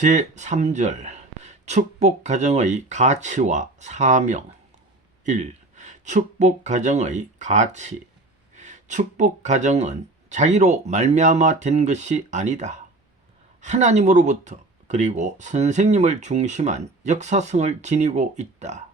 제3절 축복가정의 가치와 사명. 1. 축복가정의 가치. 축복가정은 자기로 말미암아 된 것이 아니다. 하나님으로부터 그리고 선생님을 중심한 역사성을 지니고 있다.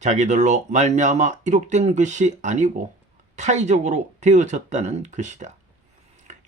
자기들로 말미암아 이룩된 것이 아니고 타의적으로 되어졌다는 것이다.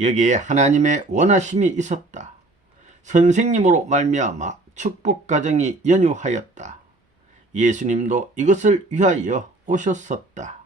여기에 하나님의 원하심이 있었다. 선생님으로 말미암아 축복가정이 연유하였다. 예수님도 이것을 위하여 오셨었다.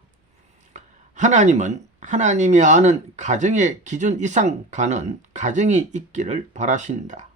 하나님은 하나님이 아는 가정의 기준 이상 가는 가정이 있기를 바라신다.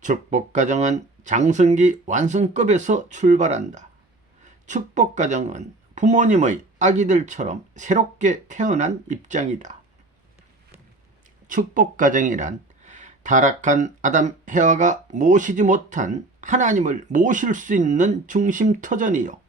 축복가정은 장성기 완성급에서 출발한다. 축복가정은 부모님의 아기들처럼 새롭게 태어난 입장이다. 축복가정이란 타락한 아담 해와가 모시지 못한 하나님을 모실 수 있는 중심터전이요,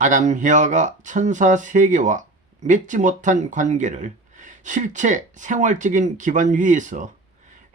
아담 해와가 천사 세계와 맺지 못한 관계를 실체 생활적인 기반 위에서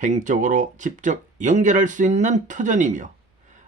행적으로 직접 연결할 수 있는 터전이며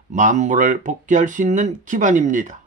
만물을 복귀할 수 있는 기반입니다.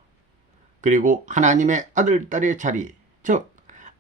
그리고 하나님의 아들, 딸의 자리, 즉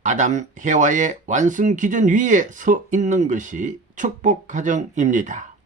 아담 해와의 완성 기준 위에 서 있는 것이 축복가정입니다.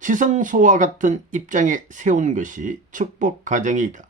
지성소와 같은 입장에 세운 것이 축복가정이다.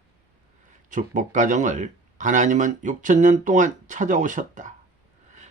축복가정을 하나님은 6,000년 동안 찾아오셨다.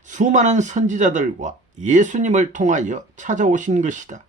수많은 선지자들과 예수님을 통하여 찾아오신 것이다.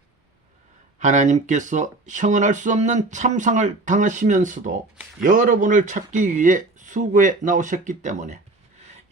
하나님께서 형언할 수 없는 참상을 당하시면서도 여러분을 찾기 위해 수고해 나오셨기 때문에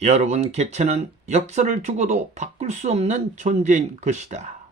여러분 개체는 역사를 두고도 바꿀 수 없는 존재인 것이다.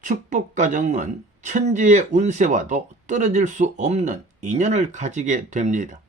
축복가정은 천지의 운세와도 떨어질 수 없는 인연을 가지게 됩니다.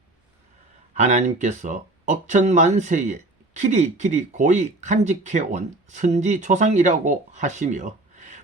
하나님께서 억천만세에 길이 고이 간직해온 선지조상이라고 하시며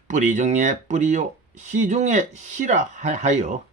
뿌리 중에 뿌리요 씨 중에 씨라 하여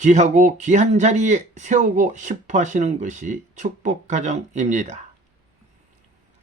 귀하고 귀한 자리에 세우고 싶어 하시는 것이 축복가정입니다.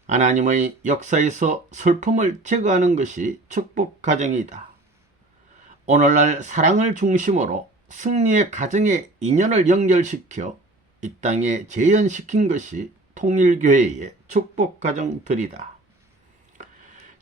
하나님의 역사에서 슬픔을 제거하는 것이 축복가정이다. 오늘날 사랑을 중심으로 승리의 가정의 인연을 연결시켜 이 땅에 재현시킨 것이 통일교회의 축복가정들이다.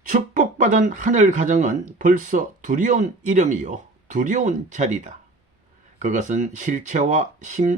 축복받은 하늘가정은 벌써 두려운 이름이요 두려운 자리다. 그것은 실체와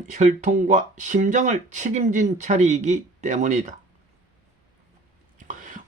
혈통과 심장을 책임진 자리이기 때문이다.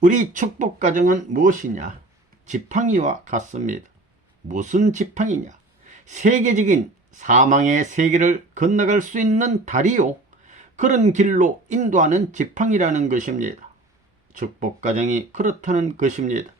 우리 축복가정은 무엇이냐? 지팡이와 같습니다. 무슨 지팡이냐? 세계적인 사망의 세계를 건너갈 수 있는 다리요, 그런 길로 인도하는 지팡이라는 것입니다. 축복가정이 그렇다는 것입니다.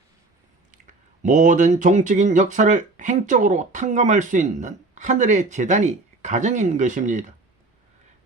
모든 종적인 역사를 행적으로 탕감할 수 있는 하늘의 재단이 가정인 것입니다.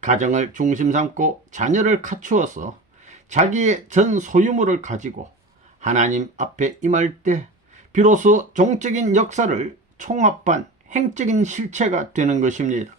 가정을 중심 삼고 자녀를 갖추어서 자기의 전 소유물을 가지고 하나님 앞에 임할 때 비로소 종적인 역사를 총합한 행적인 실체가 되는 것입니다.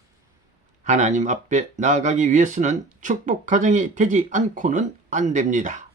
하나님 앞에 나아가기 위해서는 축복가정이 되지 않고는 안 됩니다.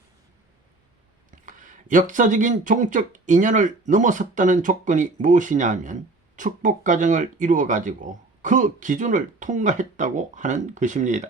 역사적인 종적 인연을 넘어섰다는 조건이 무엇이냐 하면 축복가정을 이루어 가지고 그 기준을 통과했다고 하는 것입니다.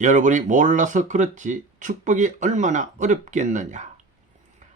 여러분이 몰라서 그렇지 축복이 얼마나 어렵겠느냐.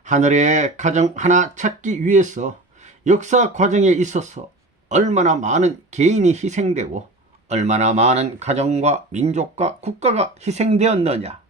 하늘의 가정 하나 찾기 위해서 역사 과정에 있어서 얼마나 많은 개인이 희생되고 얼마나 많은 가정과 민족과 국가가 희생되었느냐.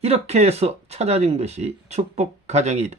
이렇게 해서 찾아진 것이 축복가정이다.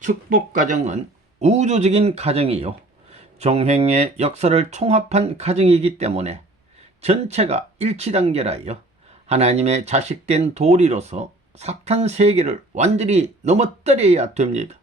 축복가정은 우주적인 가정이요 종행의 역사를 총합한 가정이기 때문에 전체가 일치단결하여 하나님의 자식된 도리로서 사탄 세계를 완전히 넘어뜨려야 됩니다.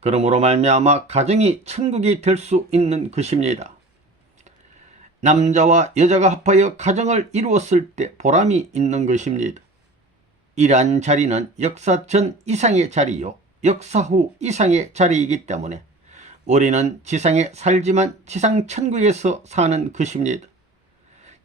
그러므로 말미암아 가정이 천국이 될 수 있는 것입니다. 남자와 여자가 합하여 가정을 이루었을 때 보람이 있는 것입니다. 이러한 자리는 역사 전 이상의 자리요 역사 후 이상의 자리이기 때문에 우리는 지상에 살지만 지상 천국에서 사는 것입니다.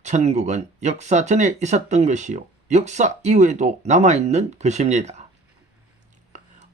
천국은 역사 전에 있었던 것이요 역사 이후에도 남아있는 것입니다.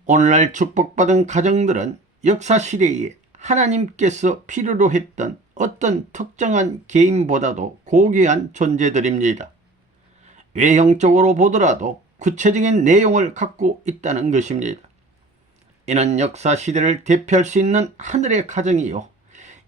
오늘날 축복받은 가정들은 역사시대에 하나님께서 필요로 했던 어떤 특정한 개인보다도 고귀한 존재들입니다. 외형적으로 보더라도 구체적인 내용을 갖고 있다는 것입니다. 이는 역사시대를 대표할 수 있는 하늘의 가정이요,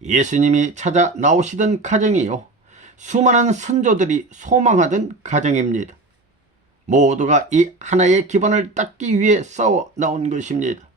예수님이 찾아 나오시던 가정이요, 수많은 선조들이 소망하던 가정입니다. 모두가 이 하나의 기반을 닦기 위해 싸워 나온 것입니다.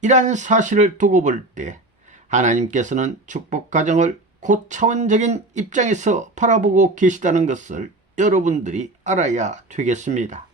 이러한 사실을 두고 볼 때 하나님께서는 축복가정을 고차원적인 입장에서 바라보고 계시다는 것을 여러분들이 알아야 되겠습니다.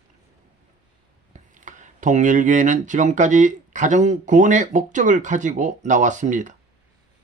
통일교회는 지금까지 가정 구원의 목적을 가지고 나왔습니다.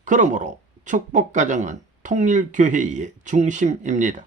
그러므로 축복가정은 통일교회의 중심입니다.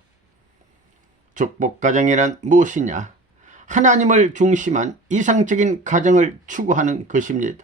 축복가정이란 무엇이냐? 하나님을 중심한 이상적인 가정을 추구하는 것입니다.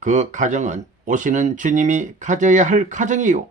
그 가정은 오시는 주님이 가져야 할 가정이요,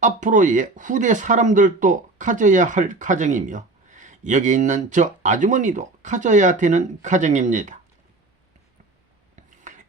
앞으로의 후대 사람들도 가져야 할 가정이며, 여기 있는 저 아주머니도 가져야 되는 가정입니다.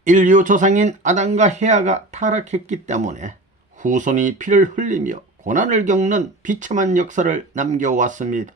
인류 조상인 아담과 헤아가 타락했기 때문에 후손이 피를 흘리며 고난을 겪는 비참한 역사를 남겨왔습니다.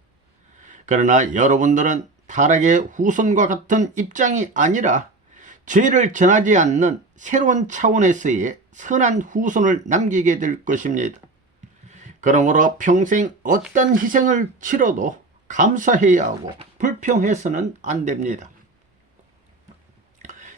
그러나 여러분들은 타락의 후손과 같은 입장이 아니라 죄를 전하지 않는 새로운 차원에서의 선한 후손을 남기게 될 것입니다. 그러므로 평생 어떤 희생을 치러도 감사해야 하고 불평해서는 안 됩니다.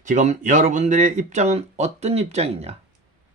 지금 여러분들의 입장은 어떤 입장이냐?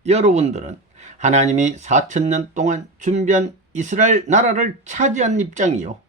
여러분들은 하나님이 4000년 동안 준비한 이스라엘 나라를 차지한 입장이요,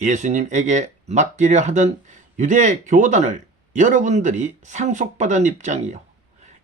예수님에게 맡기려 하던 유대 교단을 여러분들이 상속받은 입장이요,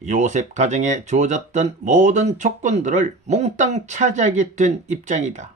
요셉 가정에 주어졌던 모든 조건들을 몽땅 차지하게 된 입장이다.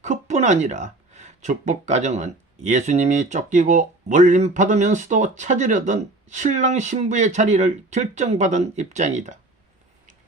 그뿐 아니라 축복가정은 예수님이 쫓기고 몰림받으면서도 찾으려던 신랑 신부의 자리를 결정받은 입장이다.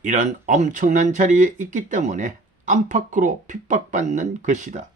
이런 엄청난 자리에 있기 때문에 안팎으로 핍박받는 것이다.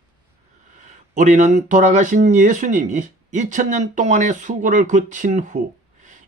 우리는 돌아가신 예수님이 2000년 동안의 수고를 거친 후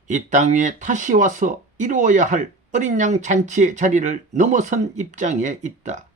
이 땅 위에 다시 와서 이루어야 할 어린 양 잔치의 자리를 넘어선 입장에 있다.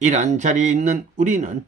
이러한 자리에 있는 우리는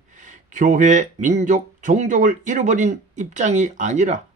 교회, 민족, 종족을 잃어버린 입장이 아니라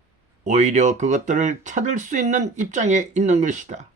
오히려 그것들을 찾을 수 있는 입장에 있는 것이다.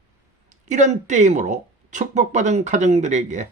이런 때이므로 축복받은 가정들에게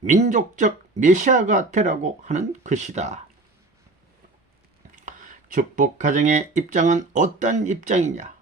민족적 메시아가 되라고 하는 것이다. 축복가정의 입장은 어떤 입장이냐?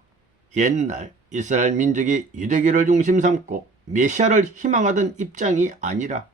옛날 이스라엘 민족이 유대교를 중심 삼고 메시아를 희망하던 입장이 아니라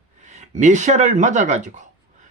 메시아를 맞아가지고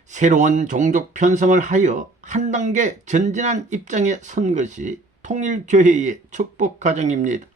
새로운 종족 편성을 하여 한 단계 전진한 입장에 선 것이 통일교회의 축복가정입니다.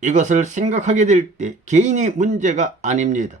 이것을 생각하게 될 때 개인이 문제가 아닙니다.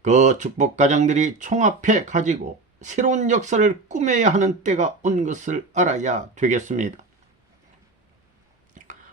그 축복가정들이 총합해 가지고 새로운 역사를 꾸며야 하는 때가 온 것을 알아야 되겠습니다.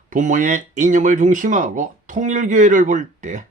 부모의 이념을 중심하고 통일교회를 볼 때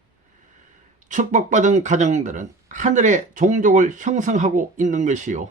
축복받은 가정들은 하늘의 종족을 형성하고 있는 것이요,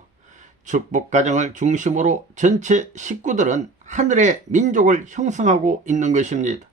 축복가정을 중심으로 전체 식구들은 하늘의 민족을 형성하고 있는 것입니다.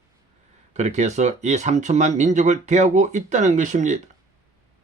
그렇게 해서 이 3천만 민족을 대하고 있다는 것입니다.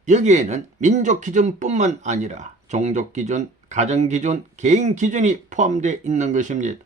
여기에는 민족 기준뿐만 아니라 종족 기준, 가정 기준, 개인 기준이 포함되어 있는 것입니다.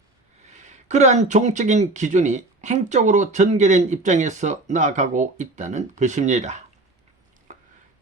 그러한 종적인 기준이 행적으로 전개된 입장에서 나아가고 있다는 것입니다.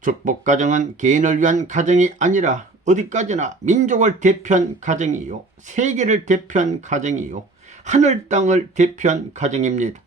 축복가정은 개인을 위한 가정이 아니라 어디까지나 민족을 대표한 가정이요, 세계를 대표한 가정이요, 하늘 땅을 대표한 가정입니다.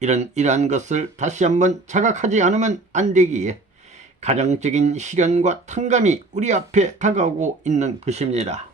이러한 것을 다시 한번 자각하지 않으면 안 되기에 가정적인 시련과 탕감이 우리 앞에 다가오고 있는 것입니다.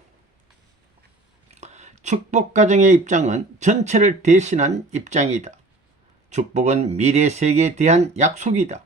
축복가정의 입장은 전체를 대신한 입장이다. 축복은 미래 세계에 대한 약속이다.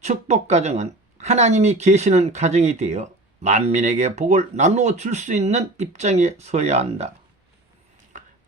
축복가정은 하나님이 계시는 가정이 되어 만민에게 복을 나누어 줄 수 있는 입장에 서야 한다.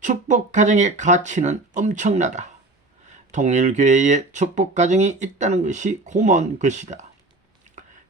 축복가정의 가치는 엄청나다. 통일교회에 축복가정이 있다는 것이 고마운 것이다.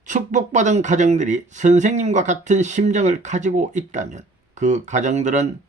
축복받은 가정들이 선생님과 같은 심정을 가지고 있다면 그 가정들을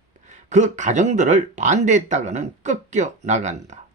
반대했다가는 꺾여 나간다.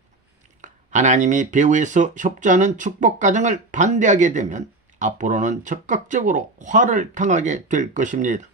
하나님이 배후에서 협조하는 축복가정을 반대하게 되면 앞으로는 적극적으로 화를 당하게 될 것입니다.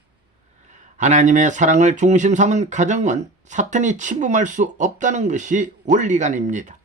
하나님의 사랑을 중심 삼은 가정은 사탄이 침범할 수 없다는 것이 원리관입니다.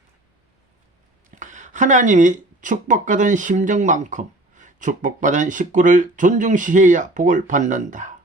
하나님이 축복받은 심정만큼 축복받은 식구를 존중시해야 복을 받는다.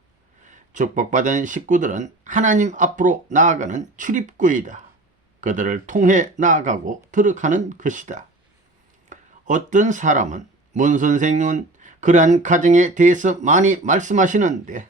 축복받은 식구들은 하나님 앞으로 나아가는 출입구이다. 그들을 통해 나아가고 들어가는 것이다. 어떤 사람은 문 선생님은 그러한 가정에 대해서 많이 말씀하시는데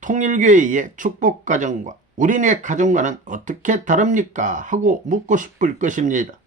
통일교회의 축복가정과 우리네 가정과는 어떻게 다릅니까? 하고 묻고 싶을 것입니다.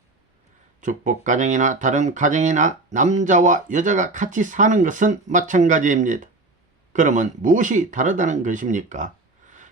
축복가정이나 다른 가정이나 남자와 여자가 같이 사는 것은 마찬가지입니다. 그러면 무엇이 다르다는 것입니까?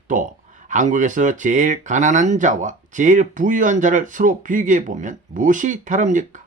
또 한국에서 제일 가난한 자와 제일 부유한 자를 서로 비교해 보면 무엇이 다릅니까?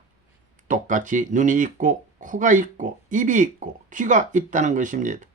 똑같이 눈이 있고 코가 있고 입이 있고 귀가 있다는 것입니다.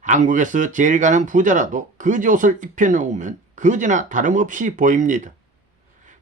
한국에서 제일 가난 부자라도 거지 옷을 입혀놓으면 거지나 다름없이 보입니다.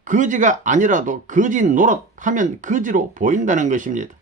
거지가 아니라도 거지 노릇하면 거지로 보인다는 것입니다.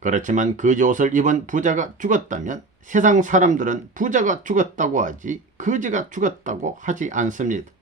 그렇지만 거지 옷을 입은 부자가 죽었다면 세상 사람들은 부자가 죽었다고 하지 거지가 죽었다고 하지 않습니다.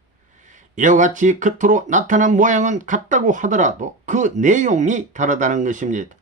이와 같이 겉으로 나타난 모양은 같다고 하더라도 그 내용이 다르다는 것입니다.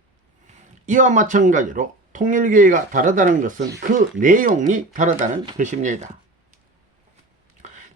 이와 마찬가지로 통일교회가 다르다는 것은 그 내용이 다르다는 것입니다.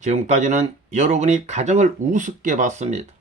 지금까지는 여러분이 가정을 우습게 봤습니다.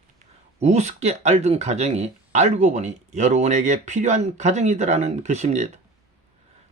우습게 알던 가정이 알고 보니 여러분에게 필요한 가정이더라는 것입니다.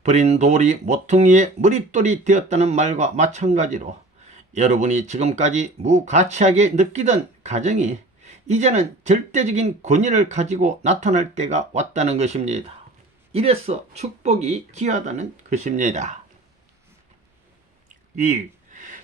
버린 돌이 모퉁이의 머릿돌이 되었다는 말과 마찬가지로 여러분이 지금까지 무가치하게 느끼던 가정이 이제는 절대적인 권위를 가지고 나타날 때가 왔다는 것입니다. 이래서 축복이 귀하다는 것입니다. 2.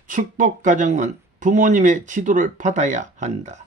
축복가정은 부모님의 지도를 받아야 한다.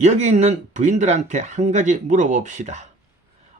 여기 있는 부인들한테 한 가지 물어봅시다.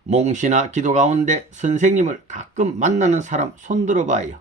몽시나 기도 가운데 선생님을 가끔 만나는 사람 손들어 봐요.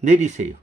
내리세요.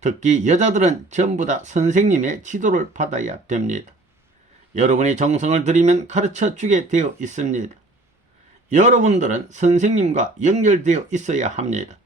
특히 여자들은 전부 다 선생님의 지도를 받아야 됩니다. 여러분이 정성을 들이면 가르쳐 주게 되어 있습니다. 여러분들은 선생님과 연결되어 있어야 합니다.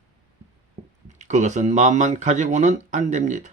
그것은 마음만 가지고는 안 됩니다.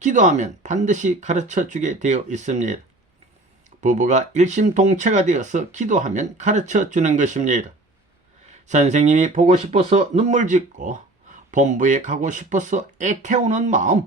기도하면 반드시 가르쳐 주게 되어 있습니다. 부부가 일심동체가 되어서 기도하면 가르쳐 주는 것입니다. 선생님이 보고 싶어서 눈물 짓고 본부에 가고 싶어서 애태우는 마음,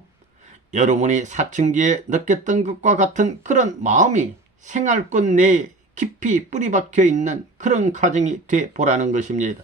여러분이 사춘기에 느꼈던 것과 같은 그런 마음이 생활권 내에 깊이 뿌리 박혀 있는 그런 가정이 돼 보라는 것입니다.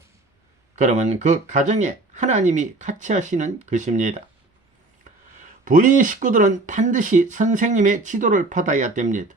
그러면 그 가정에 하나님이 같이 하시는 것입니다. 부인 식구들은 반드시 선생님의 지도를 받아야 됩니다.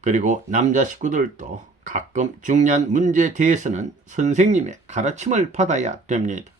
그리고 남자 식구들도 가끔 중요한 문제에 대해서는 선생님의 가르침을 받아야 됩니다.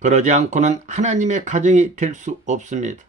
그러지 않고는 하나님의 가정이 될 수 없습니다.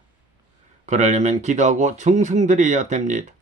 그러려면 기도하고 정성 들여야 됩니다.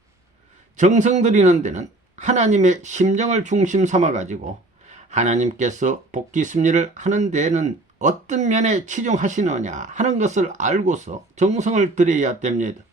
정성 들이는 데는 하나님의 심정을 중심 삼아 가지고 하나님께서 복귀 습리를 하는 데에는 어떤 면에 치중하시느냐 하는 것을 알고서 정성을 들여야 됩니다.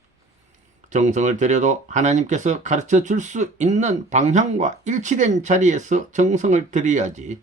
정성을 들여도 하나님께서 가르쳐 줄 수 있는 방향과 일치된 자리에서 정성을 들여야지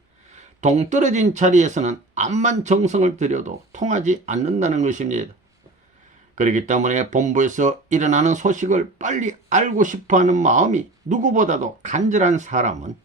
동떨어진 자리에서는 암만 정성을 들여도 통하지 않는다는 것입니다. 그렇기 때문에 본부에서 일어나는 소식을 빨리 알고 싶어하는 마음이 누구보다도 간절한 사람은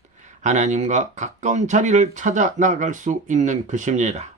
하나님과 가까운 자리를 찾아 나갈 수 있는 것입니다.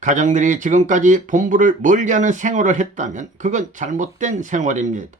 가정들이 지금까지 본부를 멀리하는 생활을 했다면 그건 잘못된 생활입니다.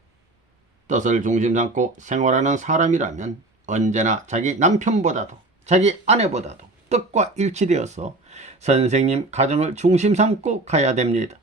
뜻을 중심 삼고 생활하는 사람이라면 언제나 자기 남편보다도 자기 아내보다도 뜻과 일치되어서 선생님 가정을 중심 삼고 가야 됩니다.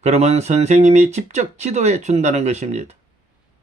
그러면 선생님이 직접 지도해 준다는 것입니다.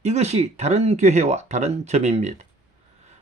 이것이 다른 교회와 다른 점입니다.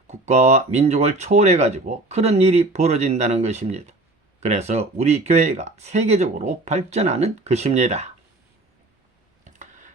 국가와 민족을 초월해 가지고 그런 일이 벌어진다는 것입니다. 그래서 우리 교회가 세계적으로 발전하는 것입니다.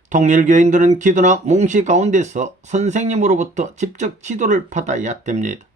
통일교인들은 기도나 몽시 가운데서 선생님으로부터 직접 지도를 받아야 됩니다.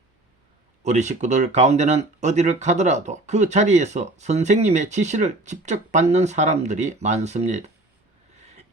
우리 식구들 가운데는 어디를 가더라도 그 자리에서 선생님의 지시를 직접 받는 사람들이 많습니다.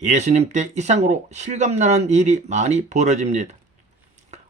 예수님 때 이상으로 실감나는 일이 많이 벌어집니다.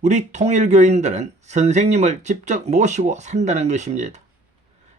우리 통일교인들은 선생님을 직접 모시고 산다는 것입니다.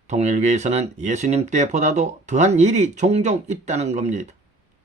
통일교에서는 예수님 때보다도 더한 일이 종종 있다는 겁니다.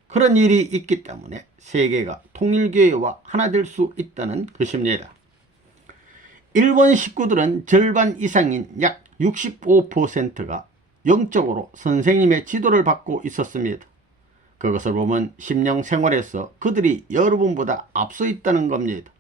그런 일이 있기 때문에 세계가 통일교회와 하나 될 수 있다는 것입니다. 일본 식구들은 절반 이상인 약 65%가 영적으로 선생님의 지도를 받고 있었습니다. 그것을 보면 심령 생활에서 그들이 여러분보다 앞서 있다는 겁니다.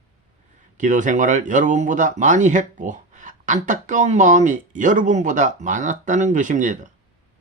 기도 생활을 여러분보다 많이 했고 안타까운 마음이 여러분보다 많았다는 것입니다.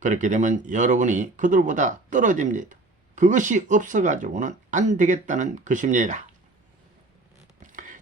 그렇게 되면 여러분이 그들보다 떨어집니다. 그것이 없어가지고는 안 되겠다는 것입니다.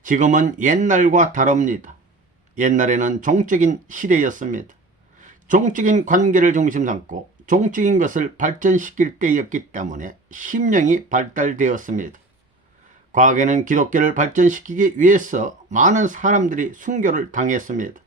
지금은 옛날과 다릅니다. 옛날에는 종적인 시대였습니다. 종적인 관계를 중심 삼고 종적인 것을 발전시킬 때였기 때문에 심령이 발달되었습니다. 과거에는 기독교를 발전시키기 위해서 많은 사람들이 순교를 당했습니다.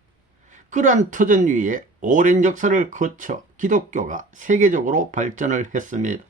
그러한 터전 위에 오랜 역사를 거쳐 기독교가 세계적으로 발전을 했습니다.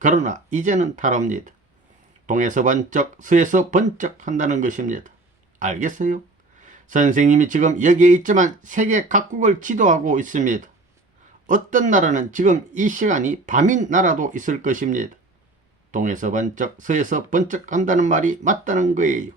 그러나 이제는 다릅니다. 동에서 번쩍 서에서 번쩍 한다는 것입니다. 알겠어요? 선생님이 지금 여기에 있지만 세계 각국을 지도하고 있습니다. 어떤 나라는 지금 이 시간이 밤인 나라도 있을 것입니다. 동에서 번쩍 서에서 번쩍 한다는 말이 맞다는 거예요.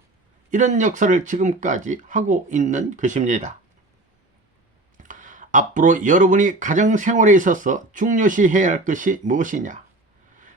이런 역사를 지금까지 하고 있는 것입니다. 앞으로 여러분이 가정생활에 있어서 중요시 해야 할 것이 무엇이냐?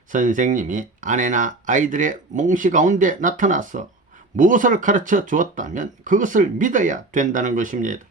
선생님이 아내나 아이들의 몽시 가운데 나타나서 무엇을 가르쳐 주었다면 그것을 믿어야 된다는 것입니다.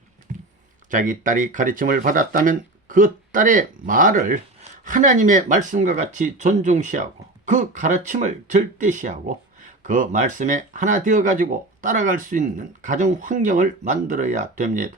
자기 딸이 가르침을 받았다면 그 딸의 말을 하나님의 말씀과 같이 존중시하고 그 가르침을 절대시하고 그 말씀에 하나 되어 가지고 따라갈 수 있는 가정 환경을 만들어야 됩니다.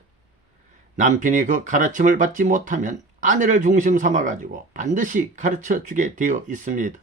남편이 그 가르침을 받지 못하면 아내를 중심 삼아 가지고 반드시 가르쳐 주게 되어 있습니다.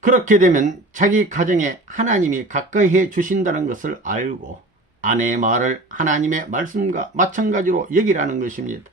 그렇게 되면 자기 가정에 하나님이 가까이 해 주신다는 것을 알고 아내의 말을 하나님의 말씀과 마찬가지로 여기라는 것입니다.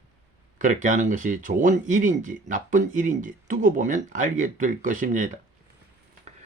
그렇게 하는 것이 좋은 일인지 나쁜 일인지 두고 보면 알게 될 것입니다.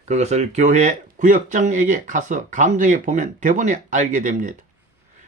그것을 교회 구역장에게 가서 감정해 보면 대번에 알게 됩니다.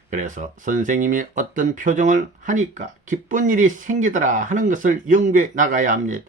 그래서 선생님이 어떤 표정을 하니까 기쁜 일이 생기더라 하는 것을 연구해 나가야 합니다.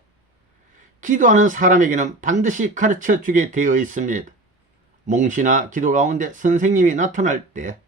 기도하는 사람에게는 반드시 가르쳐 주게 되어 있습니다. 몽시나 기도 가운데 선생님이 나타날 때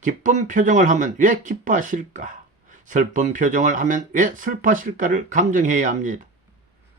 기쁜 표정을 하면 왜 기뻐하실까? 슬픈 표정을 하면 왜 슬퍼하실까를 감정해야 합니다.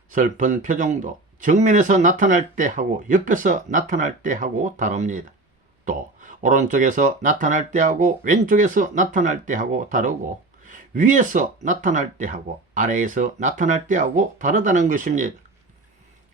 슬픈 표정도 정면에서 나타날 때 하고 옆에서 나타날 때 하고 다릅니다. 또 오른쪽에서 나타날 때 하고 왼쪽에서 나타날 때 하고 다르고 위에서 나타날 때 하고 아래에서 나타날 때 하고 다르다는 것입니다.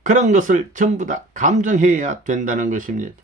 그런 것을 전부 다 감정해야 된다는 것입니다.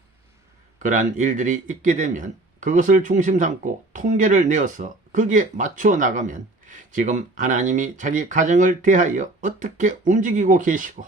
그러한 일들이 있게 되면 그것을 중심 삼고 통계를 내어서 거기에 맞춰 나가면 지금 하나님이 자기 가정을 대하여 어떻게 움직이고 계시고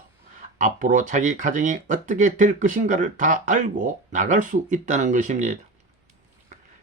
앞으로 자기 가정이 어떻게 될 것인가를 다 알고 나갈 수 있다는 것입니다.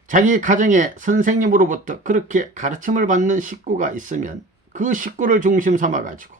자기 가정에 선생님으로부터 그렇게 가르침을 받는 식구가 있으면 그 식구를 중심 삼아 가지고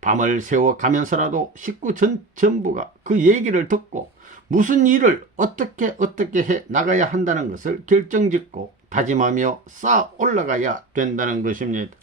밤을 새워 가면서라도 식구 전부가 그 얘기를 듣고 무슨 일을 어떻게 해 나가야 한다는 것을 결정짓고 다짐하며 쌓아 올라가야 된다는 것입니다.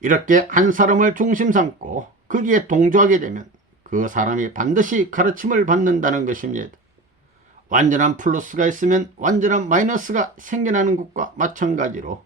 이렇게 한 사람을 중심 삼고 거기에 동조하게 되면 그 사람이 반드시 가르침을 받는다는 것입니다. 완전한 플러스가 있으면 완전한 마이너스가 생겨나는 것과 마찬가지로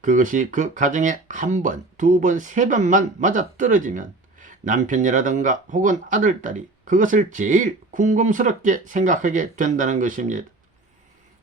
그것이 그 가정에 한 번, 두 번, 세 번만 맞아떨어지면 남편이라든가 혹은 아들딸이 그것을 제일 궁금스럽게 생각하게 된다는 것입니다.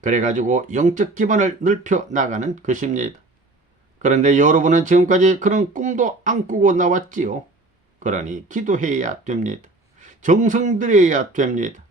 그래가지고 영적 기반을 넓혀 나가는 것입니다. 그런데 여러분은 지금까지 그런 꿈도 안 꾸고 나왔지요. 그러니 기도해야 됩니다. 정성 들여야 됩니다.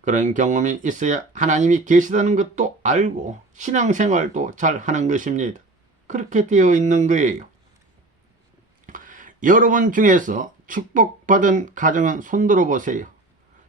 그런 경험이 있어야 하나님이 계시다는 것도 알고 신앙생활도 잘 하는 것입니다. 그렇게 되어 있는 거예요. 여러분 중에서 축복받은 가정은 손들어 보세요.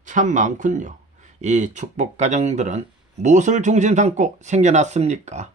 참 많군요. 이 축복 가정들은 무엇을 중심 삼고 생겨났습니까?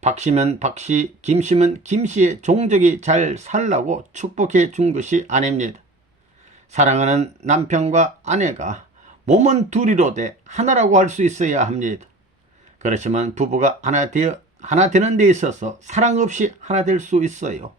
박씨면 박씨, 김씨면 김씨의 종족이 잘 살라고 축복해 준 것이 아닙니다. 사랑하는 남편과 아내가 몸은 둘이로 돼 하나라고 할 수 있어야 합니다. 그렇지만 부부가 하나 되는 데 있어서 사랑 없이 하나 될 수 있어요.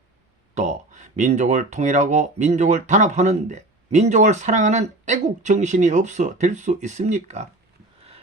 또 민족을 통일하고 민족을 단합하는데 민족을 사랑하는 애국 정신이 없어 될 수 있습니까?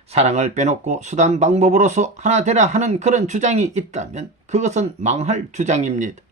사랑을 빼놓고 수단 방법으로서 하나 되라 하는 그런 주장이 있다면 그것은 망할 주장입니다.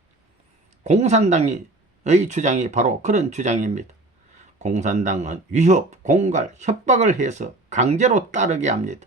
공산당의 주장이 바로 그런 주장입니다. 공산당은 위협, 공갈, 협박을 해서 강제로 따르게 합니다.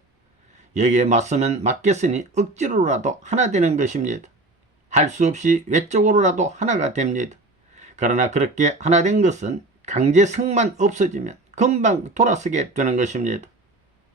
여기에 맞서면 맞겠으니 억지로라도 하나 되는 것입니다. 할 수 없이 외적으로라도 하나가 됩니다. 그러나 그렇게 하나 된 것은 강제성만 없어지면 금방 돌아서게 되는 것입니다.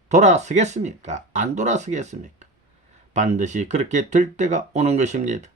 돌아서겠습니까? 안 돌아서겠습니까? 반드시 그렇게 될 때가 오는 것입니다.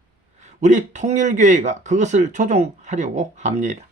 우리 통일교회가 그것을 조종하려고 합니다.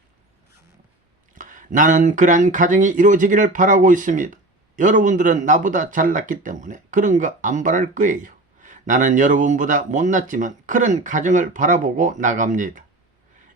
나는 그러한 가정이 이루어지기를 바라고 있습니다. 여러분들은 나보다 잘났기 때문에 그런 거 안 바랄 거예요. 나는 여러분보다 못났지만 그런 가정을 바라보고 나갑니다.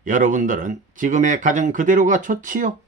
여러분들은 지금의 가정 그대로가 좋지요?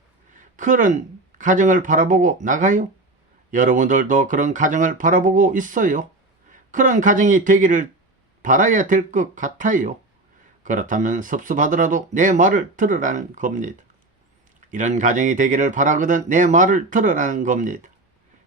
그런 가정을 바라보고 나가요? 여러분들도 그런 가정을 바라보고 있어요? 그런 가정이 되기를 바라야 될 것 같아요. 그렇다면 섭섭하더라도 내 말을 들으라는 겁니다. 이런 가정이 되기를 바라거든 내 말을 들으라는 겁니다.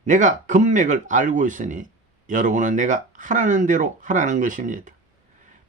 내가 금맥을 알고 있으니 여러분은 내가 하라는 대로 하라는 것입니다.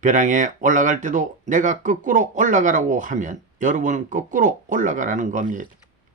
벼랑에 올라갈 때도 내가 거꾸로 올라가라고 하면 여러분은 거꾸로 올라가라는 겁니다.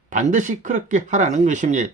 반드시 그렇게 하라는 것입니다.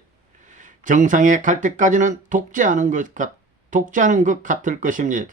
정상에 갈 때까지는 독재하는 것 같을 것입니다.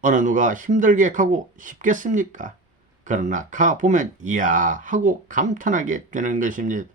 어느 누가 힘들게 가고 싶겠습니까? 그러나 가보면 이야 하고 감탄하게 되는 것입니다.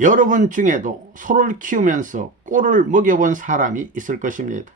여러분 중에도 소를 키우면서 꼴을 먹여본 사람이 있을 것입니다.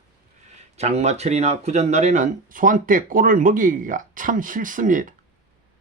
장마철이나 구전날에는 소한테 꼴을 먹이기가 참 싫습니다.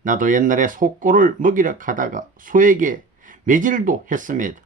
나도 옛날에 소꼴을 먹이려 가다가 소에게 매질도 했습니다.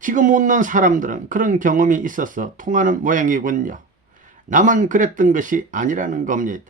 지금 웃는 사람들은 그런 경험이 있어서 통하는 모양이군요. 나만 그랬던 것이 아니라는 겁니다.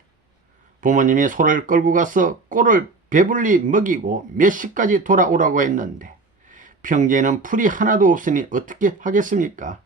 부모님이 소를 끌고 가서 꼴을 배불리 먹이고 몇 시까지 돌아오라고 했는데 평지에는 풀이 하나도 없으니 어떻게 하겠습니까?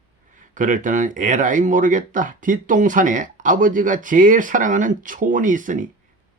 그럴 때는 에라이 모르겠다. 뒷동산에 아버지가 제일 사랑하는 초원이 있으니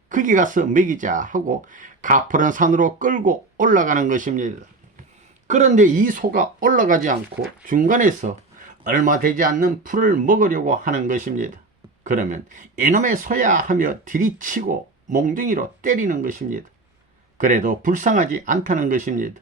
거기 가서 먹이자 하고 가파른 산으로 끌고 올라가는 것입니다. 그런데 이 소가 올라가지 않고 중간에서 얼마 되지 않는 풀을 먹으려고 하는 것입니다. 그러면 이놈의 소야 하며 들이치고 몽둥이로 때리는 것입니다. 그래도 불쌍하지 않다는 것입니다.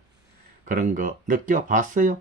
그런 거 느껴봤어요?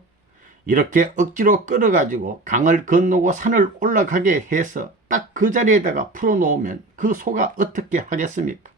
이렇게 억지로 끌어가지고 강을 건너고 산을 올라가게 해서 딱 그 자리에다가 풀어놓으면 그 소가 어떻게 하겠습니까?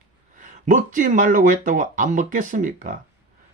먹지 말라고 했다고 안 먹겠습니까?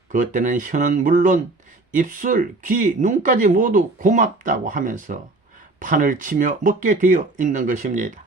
그때는 혀는 물론 입술, 귀, 눈까지 모두 고맙다고 하면서 판을 치며 먹게 되어 있는 것입니다.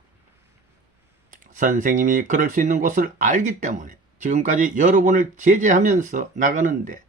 선생님이 그럴 수 있는 곳을 알기 때문에 지금까지 여러분을 제재하면서 나가는데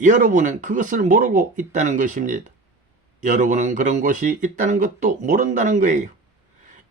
여러분은 그것을 모르고 있다는 것입니다. 여러분은 그런 곳이 있다는 것도 모른다는 거예요.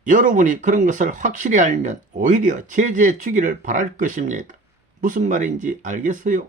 여러분이 그런 것을 확실히 알면 오히려 제재해 주기를 바랄 것입니다. 무슨 말인지 알겠어요?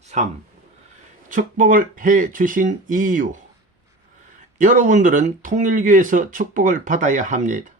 3. 축복을 해 주신 이유. 여러분들은 통일교에서 축복을 받아야 합니다.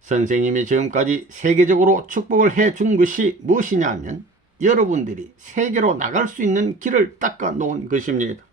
선생님이 지금까지 세계적으로 축복을 해 준 것이 무엇이냐면 여러분들이 세계로 나갈 수 있는 길을 닦아 놓은 것입니다.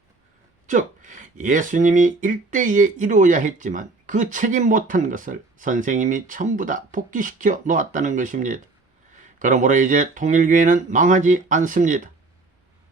즉 예수님이 1대2에 이루어야 했지만 그 책임 못한 것을 선생님이 전부 다 복귀시켜 놓았다는 것입니다. 그러므로 이제 통일교회는 망하지 않습니다.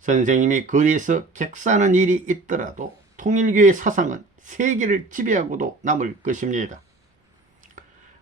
선생님이 거리에서 객사하는 일이 있더라도 통일교회 사상은 세계를 지배하고도 남을 것입니다.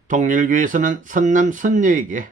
통일교회에서는 선남 선녀에게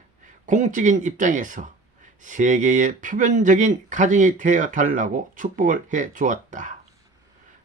공적인 입장에서 세계의 표변적인 가정이 되어 달라고 축복을 해 주었다.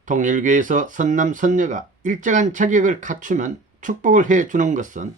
통일교회에서 선남 선녀가 일정한 자격을 갖추면 축복을 해 주는 것은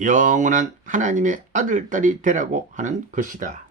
영원한 하나님의 아들, 딸이 되라고 하는 것이다.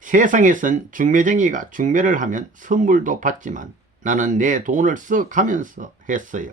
세상에선 중매쟁이가 중매를 하면 선물도 받지만 나는 내 돈을 써가면서 했어요.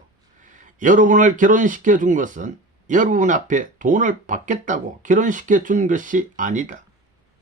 여러분을 결혼시켜 준 것은 여러분 앞에 돈을 받겠다고 결혼시켜 준 것이 아니다.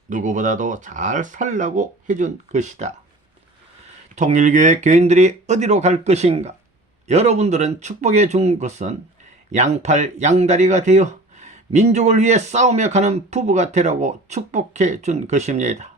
누구보다도 잘 살라고 해준 것이다. 통일교회 교인들이 어디로 갈 것인가? 여러분들은 축복해 준 것은 양팔 양다리가 되어 민족을 위해 싸우며 가는 부부가 되라고 축복해 준 것입니다.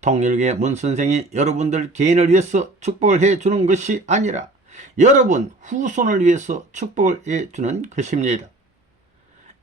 통일교회 문선생이 여러분들 개인을 위해서 축복을 해 주는 것이 아니라 여러분 후손을 위해서 축복을 해 주는 것입니다.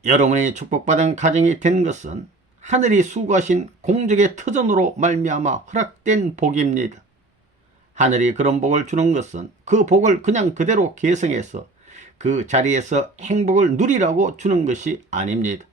여러분이 축복받은 가정이 된 것은 하늘이 수고하신 공적의 터전으로 말미암아 허락된 복입니다. 하늘이 그런 복을 주는 것은 그 복을 그냥 그대로 계승해서 그 자리에서 행복을 누리라고 주는 것이 아닙니다.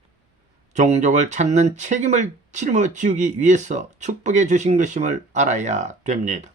종족을 찾는 책임을 짊어지기 위해서 축복해 주신 것임을 알아야 됩니다.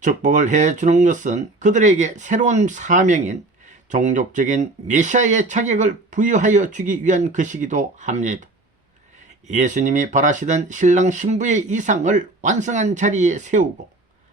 축복을 해 주는 것은 그들에게 새로운 사명인 종족적인 메시아의 자격을 부여하여 주기 위한 것이기도 합니다. 예수님이 바라시던 신랑 신부의 이상을 완성한 자리에 세우고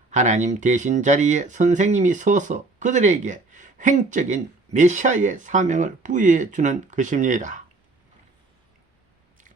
하나님 대신 자리에 선생님이 서서 그들에게 횡적인 메시아의 사명을 부여해 주는 것입니다.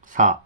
4.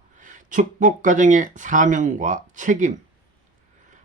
축복가정의 사명과 책임.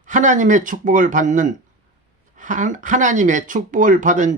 하나님의 축복을 받은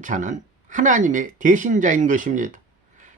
자는 하나님의 대신자인 것입니다.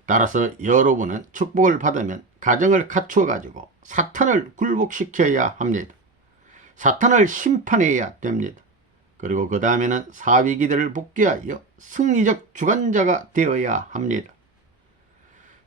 따라서 여러분은 축복을 받으면 가정을 갖추어 가지고 사탄을 굴복시켜야 합니다. 사탄을 심판해야 됩니다. 그리고 그 다음에는 사위기들을 복귀하여 승리적 주관자가 되어야 합니다.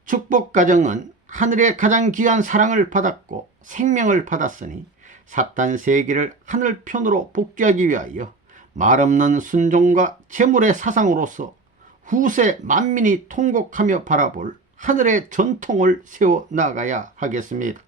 축복가정은 하늘의 가장 귀한 사랑을 받았고 생명을 받았으니 사탄 세계를 하늘편으로 복귀하기 위하여 말없는 순종과 재물의 사상으로서 후세 만민이 통곡하며 바라볼 하늘의 전통을 세워나가야 하겠습니다.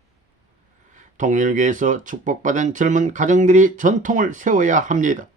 통일교에서 축복받은 젊은 가정들이 전통을 세워야 합니다.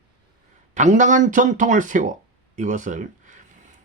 당당한 전통을 세워 이것을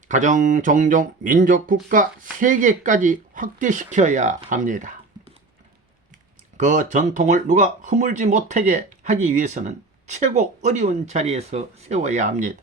가정, 종족, 민족, 국가, 세계까지 확대시켜야 합니다. 그 전통을 누가 허물지 못하게 하기 위해서는 최고 어려운 자리에서 세워야 합니다.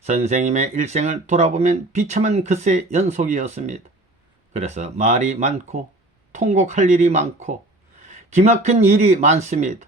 선생님의 일생을 돌아보면 비참한 것의 연속이었습니다. 그래서 말이 많고 통곡할 일이 많고 기막힌 일이 많습니다.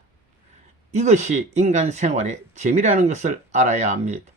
이것이 인간 생활의 재미라는 것을 알아야 합니다.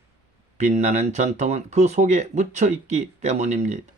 빛나는 전통은 그 속에 묻혀 있기 때문입니다.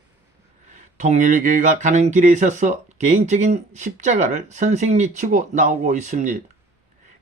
통일교회가 가는 길에 있어서 개인적인 십자가를 선생님이 지고 나오고 있습니다.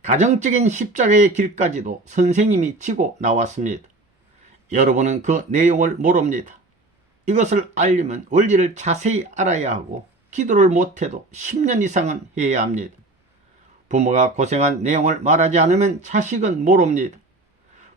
가정적인 십자가의 길까지도 선생님이 지고 나왔습니다. 여러분은 그 내용을 모릅니다. 이것을 알려면 원리를 자세히 알아야 하고 기도를 못해도 10년 이상은 해야 합니다. 부모가 고생한 내용을 말하지 않으면 자식은 모릅니다.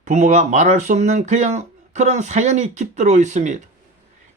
부모가 말할 수 없는 그런 사연이 깃들어 있습니다.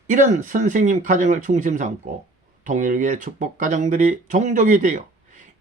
이런 선생님 가정을 중심 삼고 통일교회 축복 가정들이 종족이 되어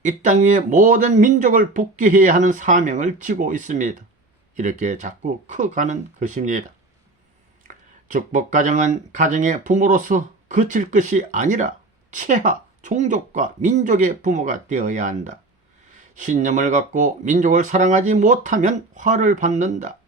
이 땅 위의 모든 민족을 복귀해야 하는 사명을 지고 있습니다. 이렇게 자꾸 커가는 것입니다. 축복 가정은 가정의 부모로서 그칠 것이 아니라 최하 종족과 민족의 부모가 되어야 한다. 신념을 갖고 민족을 사랑하지 못하면 화를 받는다.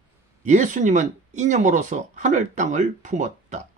예수님은 이념으로서 하늘 땅을 품었다.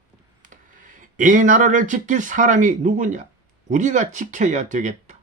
이 나라를 지킬 사람이 누구냐? 우리가 지켜야 되겠다.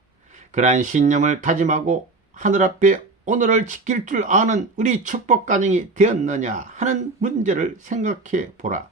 그러한 신념을 다짐하고 하늘 앞에 오늘을 지킬 줄 아는 우리 축복 가정이 되었느냐 하는 문제를 생각해 보라.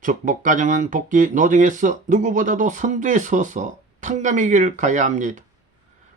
축복 가정은 복귀 노정에서 누구보다도 선두에 서서 탕감의 길을 가야 합니다.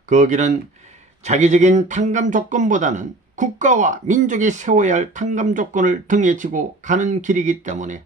그 길은 자기적인 탕감 조건보다는 국가와 민족이 세워야 할 탕감 조건을 등에 지고 가는 길이기 때문에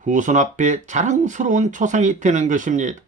후손 앞에 자랑스러운 초상이 되는 것입니다.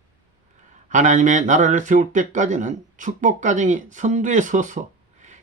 하나님의 나라를 세울 때까지는 축복 가정이 선두에 서서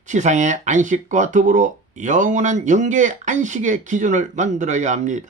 지상의 안식과 더불어 영원한 영계의 안식의 기준을 만들어야 합니다.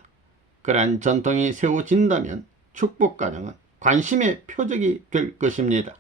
그러한 전통이 세워진다면 축복 가정은 관심의 표적이 될 것입니다.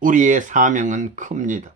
우리의 사명은 큽니다.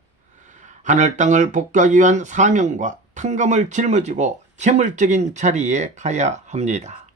하늘 땅을 복귀하기 위한 사명과 탕감을 짊어지고 재물적인 자리에 가야 합니다.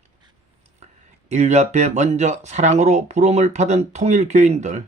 인류 앞에 먼저 사랑으로 부름을 받은 통일교인들,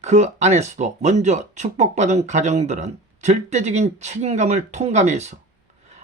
그 안에서도 먼저 축복받은 가정들은 절대적인 책임감을 통감해서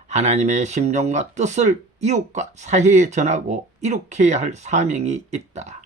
하나님의 심정과 뜻을 이웃과 사회에 전하고 이룩해야 할 사명이 있다.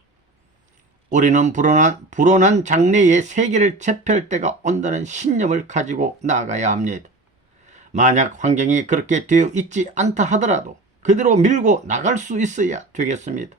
우리는 불어난 장래의 세계를 제패할 때가 온다는 신념을 가지고 나아가야 합니다. 만약 환경이 그렇게 되어 있지 않다 하더라도 그대로 밀고 나갈 수 있어야 되겠습니다.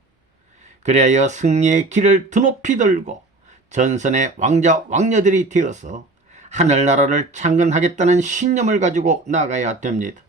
그래야 승리의 길을 드높이 들고 전선의 왕자 왕녀들이 되어서 하늘나라를 창건하겠다는 신념을 가지고 나가야 됩니다.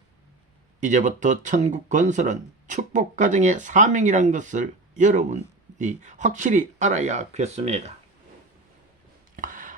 이제부터 천국 건설은 축복가정의 사명이란 것을 여러분이 확실히 알아야겠습니다.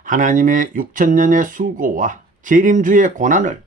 하나님의 6천년의 수고와 재림주의 고난을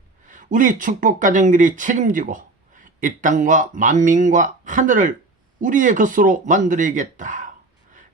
우리 축복가정들이 책임지고 이 땅과 만민과 하늘을 우리의 것으로 만들어야겠다.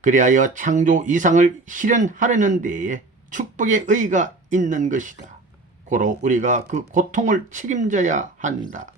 그리하여 창조 이상을 실현하려는 데에 축복의 의가 있는 것이다. 고로 우리가 그 고통을 책임져야 한다.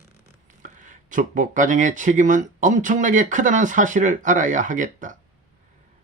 축복가정의 책임은 엄청나게 크다는 사실을 알아야 하겠다.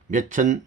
몇천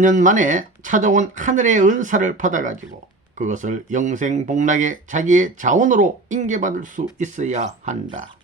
년 만에 찾아온 하늘의 은사를 받아가지고 그것을 영생복락의 자기의 자원으로 인계받을 수 있어야 한다.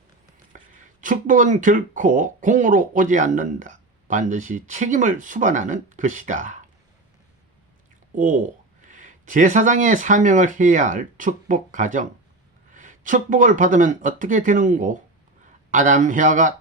축복은 결코 공으로 오지 않는다. 반드시 책임을 수반하는 것이다. 5. 제사장의 사명을 해야 할 축복가정. 축복을 받으면 어떻게 되는고? 아담 해와가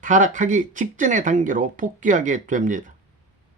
타락하기 직전의 단계로 복귀하게 됩니다.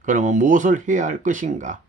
그러면 무엇을 해야 할 것인가?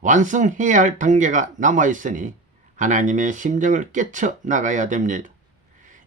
완성해야 할 단계가 남아있으니 하나님의 심정을 깨쳐 나가야 됩니다.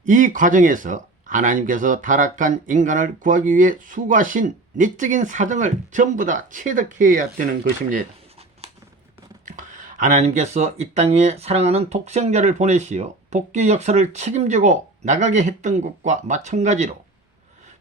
이 과정에서 하나님께서 타락한 인간을 구하기 위해 수고하신 내적인 사정을 전부 다 체득해야 되는 것입니다. 하나님께서 이 땅 위에 사랑하는 독생자를 보내시어 복귀 역사를 책임지고 나가게 했던 것과 마찬가지로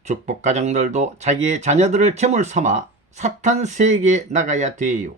축복가정들도 자기의 자녀들을 제물 삼아 사탄 세계에 나가야 돼요.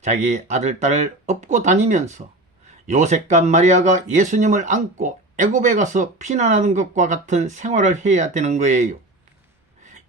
자기 아들, 딸을 업고 다니면서 요셉과 마리아가 예수님을 안고 애굽에 가서 피난하는 것과 같은 생활을 해야 되는 거예요.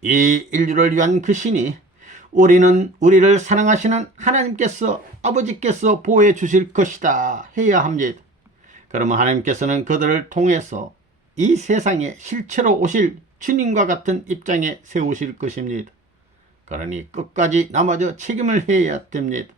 이 인류를 위한 그 신이 우리는 우리를 사랑하시는 하나님께서 아버지께서 보호해 주실 것이다 해야 합니다. 그러면 하나님께서는 그들을 통해서 이 세상에 실체로 오실 주님과 같은 입장에 세우실 것입니다. 그러니 끝까지 나마저 책임을 해야 됩니다.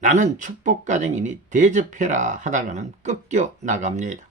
나는 축복가정이니 대접해라 하다가는 꺾여 나갑니다.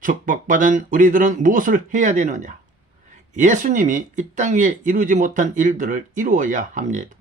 축복받은 우리들은 무엇을 해야 되느냐? 예수님이 이 땅 위에 이루지 못한 일들을 이루어야 합니다.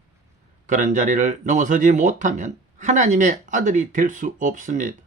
그런 자리를 넘어서지 못하면 하나님의 아들이 될 수 없습니다.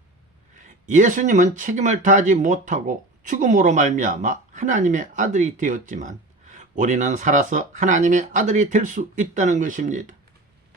예수님은 책임을 다하지 못하고 죽음으로 말미암아 하나님의 아들이 되었지만 우리는 살아서 하나님의 아들이 될 수 있다는 것입니다.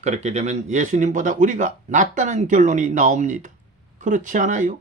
그렇게 되면 예수님보다 우리가 낫다는 결론이 나옵니다. 그렇지 않아요?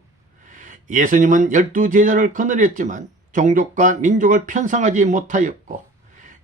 예수님은 12제자를 거느렸지만 종족과 민족을 편성하지 못하였고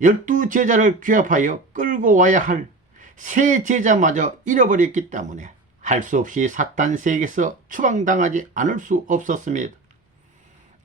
12제자를 귀합하여 끌고 와야 할 세 제자마저 잃어버렸기 때문에 할 수 없이 사탄 세계에서 추방당하지 않을 수 없었습니다.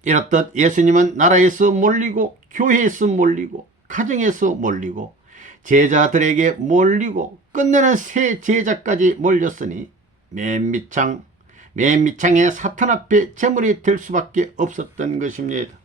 이렇듯 예수님은 나라에서 몰리고 교회에서 몰리고 가정에서 몰리고 제자들에게 몰리고 끝내는 세 제자까지 몰렸으니 맨 밑창에 사탄 앞에 제물이 될 수밖에 없었던 것입니다.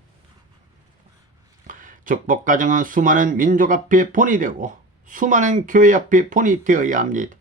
축복가정은 수많은 민족 앞에 본이 되고 수많은 교회 앞에 본이 되어야 합니다.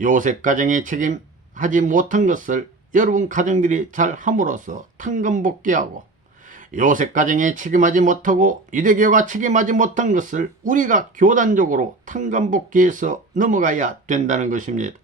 요셉 가정에 책임하지 못한 것을 여러분 가정들이 잘 함으로써 탕감복귀하고 요셉 가정에 책임하지 못하고 유대교가 책임하지 못한 것을 우리가 교단적으로 탕감복귀해서 넘어가야 된다는 것입니다.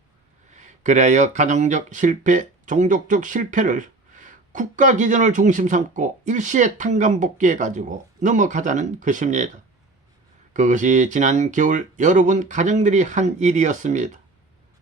그래야 가정적 실패, 종족적 실패를 국가 기전을 중심 삼고 일시에 탕감복귀해 가지고 넘어가자는 것입니다. 그것이 지난 겨울 여러분 가정들이 한 일이었습니다.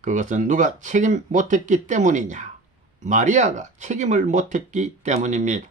그것은 누가 책임 못했기 때문이냐? 마리아가 책임을 못했기 때문입니다.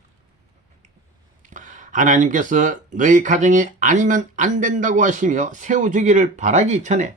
하나님께서 너희 가정이 아니면 안 된다고 하시며 세워주기를 바라기 전에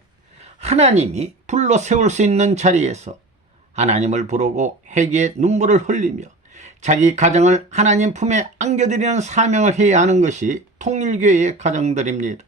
하나님이 불러 세울 수 있는 자리에서 하나님을 부르고 회개의 눈물을 흘리며 자기 가정을 하나님 품에 안겨드리는 사명을 해야 하는 것이 통일교회의 가정들입니다.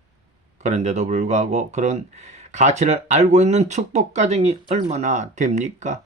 그런데도 불구하고 그런 가치를 알고 있는 축복가정이 얼마나 됩니까?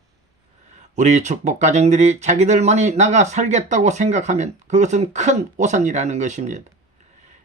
우리 축복가정들이 자기들만이 나가 살겠다고 생각하면 그것은 큰 오산이라는 것입니다.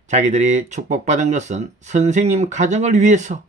자기들이 축복받은 것은 선생님 가정을 위해서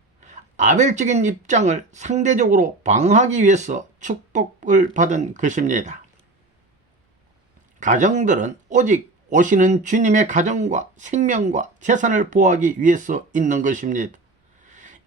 아벨적인 입장을 상대적으로 방어하기 위해서 축복을 받은 것입니다. 가정들은 오직 오시는 주님의 가정과 생명과 재산을 보호하기 위해서 있는 것입니다.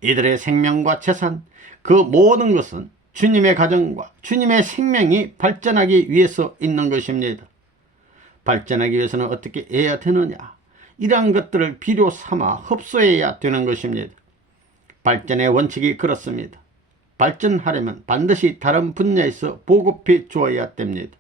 이들의 생명과 재산, 그 모든 것은 주님의 가정과 주님의 생명이 발전하기 위해서 있는 것입니다. 발전하기 위해서는 어떻게 해야 되느냐? 이러한 것들을 필요 삼아 흡수해야 되는 것입니다. 발전의 원칙이 그렇습니다. 발전하려면 반드시 다른 분야에서 보급해 주어야 됩니다.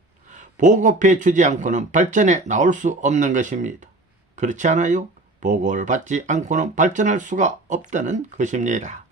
보급해 주지 않고는 발전에 나올 수 없는 것입니다. 그렇지 않아요? 보고를 받지 않고는 발전할 수가 없다는 것입니다.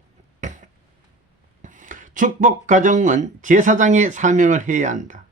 축복 가정은 제사장의 사명을 해야 한다.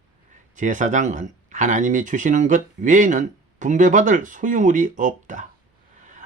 제사장은 하나님이 주시는 것 외에는 분배받을 소유물이 없다.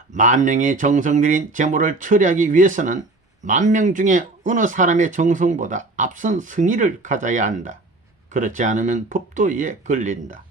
만 명의 정성 들인 제물을 처리하기 위해서는 만 명 중에 어느 사람의 정성보다 앞선 승리를 가져야 한다. 그렇지 않으면 법도에 걸린다.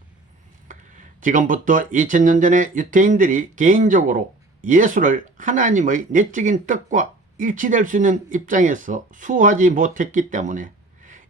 지금부터 2000년 전에 유대인들이 개인적으로 예수를 하나님의 내적인 뜻과 일치될 수 있는 입장에서 수호하지 못했기 때문에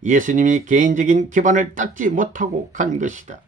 예수님이 개인적인 기반을 닦지 못하고 간 것이다.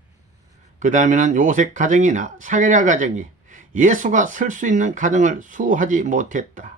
그 다음에는 요셉 가정이나 사게랴 가정이 예수가 설 수 있는 가정을 수호하지 못했다.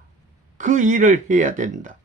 그 일을 해야 된다.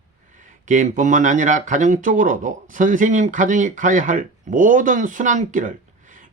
개인뿐만 아니라 가정적으로도 선생님 가정이 가야 할 모든 순환길을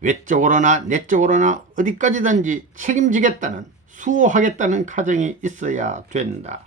외적으로나 내적으로나 어디까지든지 책임지겠다는, 수호하겠다는 가정이 있어야 된다.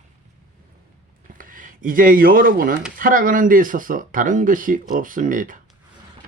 이제 여러분은 살아가는 데 있어서 다른 것이 없습니다.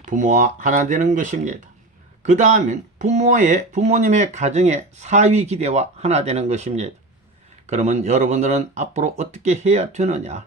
부모와 하나 되는 것입니다. 그 다음엔 부모님의 가정의 사위 기대와 하나 되는 것입니다. 그러면 여러분들은 앞으로 어떻게 해야 되느냐?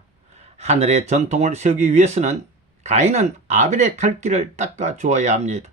하늘의 전통을 세우기 위해서는 가인은 아벨의 갈 길을 닦아 주어야 합니다.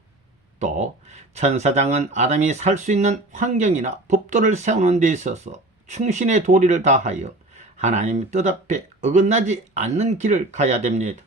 또 천사장은 아담이 살 수 있는 환경이나 법도를 세우는 데 있어서 충신의 도리를 다하여 하나님 뜻 앞에 어긋나지 않는 길을 가야 됩니다.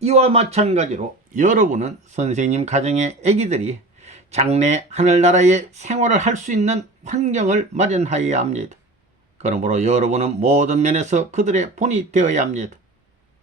이와 마찬가지로 여러분은 선생님 가정의 아기들이 장래 하늘나라의 생활을 할 수 있는 환경을 마련하여야 합니다. 그러므로 여러분은 모든 면에서 그들의 본이 되어야 합니다.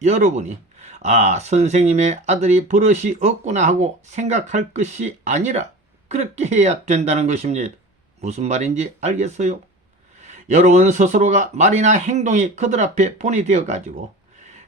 여러분이 선생님의 아들이 버릇이 없구나 하고 생각할 것이 아니라 그렇게 해야 된다는 것입니다. 무슨 말인지 알겠어요? 여러분 스스로가 말이나 행동이 그들 앞에 본이 되어 가지고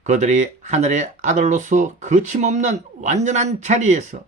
그들이 하늘의 아들로서 거침없는 완전한 자리에서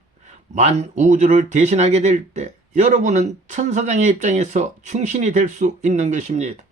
만 우주를 대신하게 될 때 여러분은 천사장의 입장에서 충신이 될 수 있는 것입니다.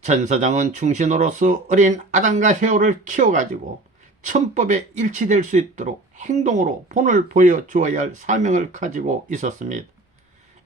천사장은 충신으로서 어린 아담과 헤어를 키워가지고 천법에 일치될 수 있도록 행동으로 본을 보여주어야 할 사명을 가지고 있었습니다.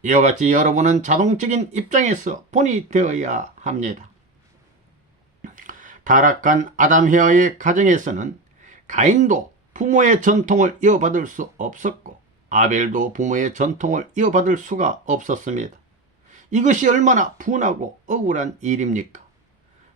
이와 같이 여러분은 자동적인 입장에서 본이 되어야 합니다. 타락한 아담 헤어의 가정에서는 가인도 부모의 전통을 이어받을 수 없었고 아벨도 부모의 전통을 이어받을 수가 없었습니다. 이것이 얼마나 분하고 억울한 일입니까?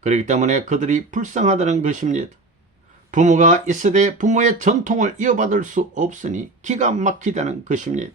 그렇기 때문에 그들이 불쌍하다는 것입니다. 부모가 있으되 부모의 전통을 이어받을 수 없으니 기가 막히다는 것입니다.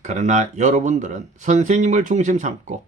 그러나 여러분들은 선생님을 중심 삼고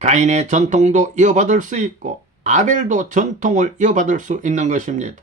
가인의 전통도 이어받을 수 있고 아벨도 전통을 이어받을 수 있는 것입니다.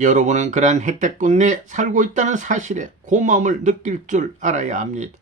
여러분은 그러한 혜택군 내에 살고 있다는 사실에 고마움을 느낄 줄 알아야 합니다.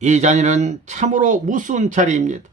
이 자리는 참으로 무서운 자리입니다.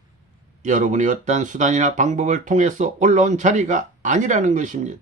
여러분이 어떤 수단이나 방법을 통해서 올라온 자리가 아니라는 것입니다.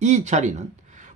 이 자리는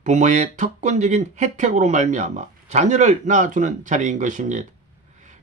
부모의 특권적인 혜택으로 말미암아 자녀를 낳아주는 자리인 것입니다.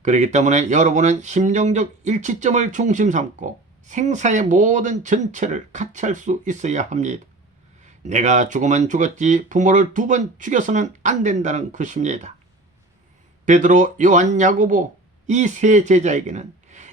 그렇기 때문에 여러분은 심정적 일치점을 중심 삼고 생사의 모든 전체를 같이 할 수 있어야 합니다. 내가 죽으면 죽었지 부모를 2번 죽여서는 안 된다는 것입니다. 베드로, 요한, 야고보 이 세 제자에게는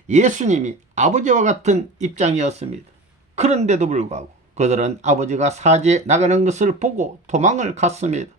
예수님이 아버지와 같은 입장이었습니다. 그런데도 불구하고 그들은 아버지가 사지에 나가는 것을 보고 도망을 갔습니다.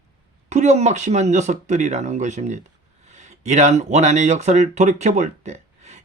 불효막심한 녀석들이라는 것입니다. 이러한 원한의 역사를 돌이켜볼 때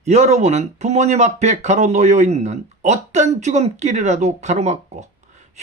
여러분은 부모님 앞에 가로놓여 있는 어떤 죽음길이라도 가로막고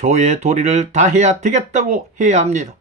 효의 도리를 다해야 되겠다고 해야 합니다.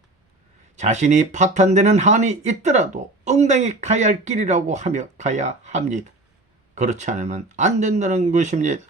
자신이 파탄되는 한이 있더라도 응당히 가야 할 길이라고 하며 가야 합니다. 그렇지 않으면 안 된다는 것입니다.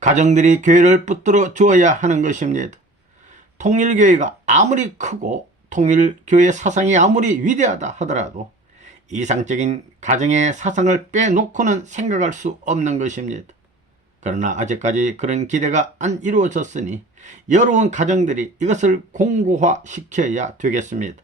가정들이 교회를 붙들어 주어야 하는 것입니다. 통일교회가 아무리 크고 통일교회 사상이 아무리 위대하다 하더라도 이상적인 가정의 사상을 빼놓고는 생각할 수 없는 것입니다. 그러나 아직까지 그런 기대가 안 이루어졌으니 여러분 가정들이 이것을 공고화시켜야 되겠습니다.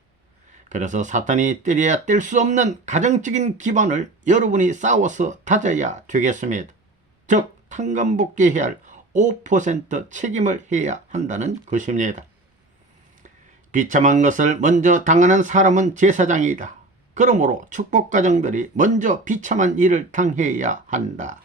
그래서 사탄이 때려야 뗄 수 없는 가정적인 기반을 여러분이 싸워서 다져야 되겠습니다. 즉 탕감복귀해야 할 5% 책임을 해야 한다는 것입니다. 비참한 것을 먼저 당하는 사람은 제사장이다. 그러므로 축복가정들이 먼저 비참한 일을 당해야 한다.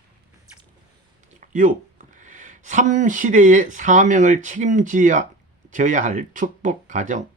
6. 3시대의 사명을 책임져야 할 축복가정.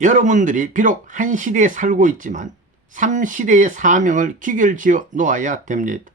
여러분들이 비록 한 시대에 살고 있지만 3시대의 사명을 귀결지어 놓아야 됩니다.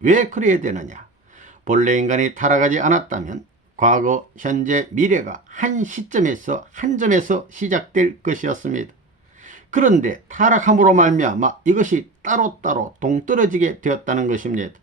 왜 그래야 되느냐? 본래 인간이 타락하지 않았다면 과거, 현재, 미래가 한 시점에서 한 점에서 시작될 것이었습니다. 그런데 타락함으로 말미암아 이것이 따로따로 동떨어지게 되었다는 것입니다.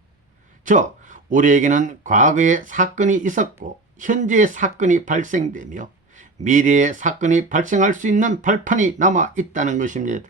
즉 우리에게는 과거의 사건이 있었고 현재의 사건이 발생되며 미래의 사건이 발생할 수 있는 발판이 남아 있다는 것입니다.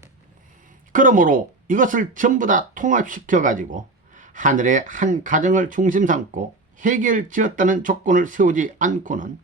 그러므로 이것을 전부 다 통합시켜 가지고 하늘의 한 가정을 중심 삼고 해결지었다는 조건을 세우지 않고는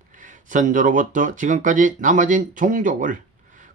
선조로부터 지금까지 남아진 종족을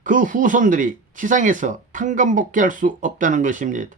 그 후손들이 지상에서 탕감복귀할 수 없다는 것입니다.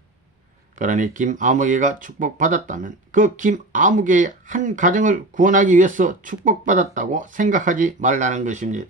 그러니 김아무개가 축복받았다면 그 김아무개의 한 가정을 구원하기 위해서 축복받았다고 생각하지 말라는 것입니다.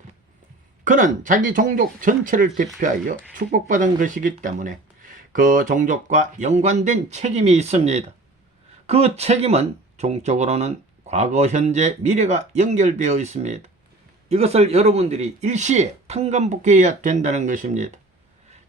그는 자기 종족 전체를 대표하여 축복받은 것이기 때문에 그 종족과 연관된 책임이 있습니다. 그 책임은 종적으로는 과거, 현재, 미래가 연결되어 있습니다. 이것을 여러분들이 일시에 탕감복귀해야 된다는 것입니다.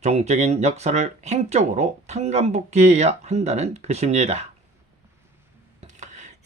종적인 역사를 행적으로 탕감복귀해야 한다는 것입니다.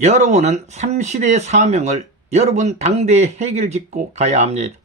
여러분은 3시대의 사명을 여러분 당대에 해결짓고 가야 합니다.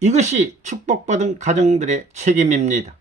이것이 축복받은 가정들의 책임입니다.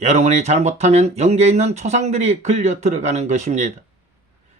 여러분이 잘못하면 영계에 있는 조상들이 걸려 들어가는 것입니다.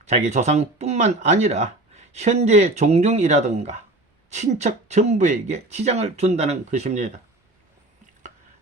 자기 조상뿐만 아니라 현재의 종중이라든가 친척 전부에게 지장을 준다는 것입니다.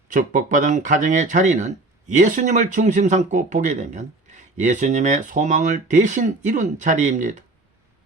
축복받은 가정의 자리는 예수님을 중심 삼고 보게 되면 예수님의 소망을 대신 이룬 자리입니다.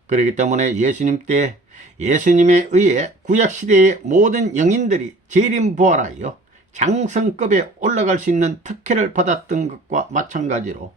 그렇기 때문에 예수님 때 예수님에 의해 구약시대의 모든 영인들이 재림부활하여 장성급에 올라갈 수 있는 특혜를 받았던 것과 마찬가지로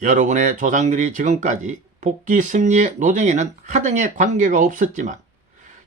여러분의 조상들이 지금까지 복귀 승리의 노정에는 하등의 관계가 없었지만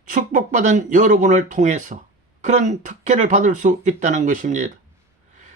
축복받은 여러분을 통해서 그런 특혜를 받을 수 있다는 것입니다.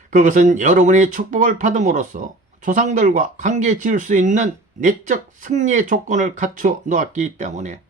그것은 여러분의 축복을 받음으로써 조상들과 관계 지을 수 있는 내적 승리의 조건을 갖춰 놓았기 때문에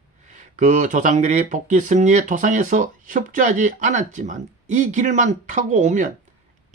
그 조상들이 복귀 승리의 도상에서 협조하지 않았지만 이 길만 타고 오면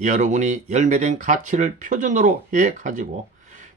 여러분이 열매된 가치를 표준으로 해 가지고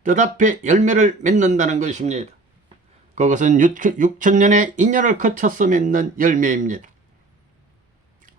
뜻앞에 열매를 맺는다는 것입니다. 그것은 6천년의 인연을 거쳐서 맺는 열매입니다.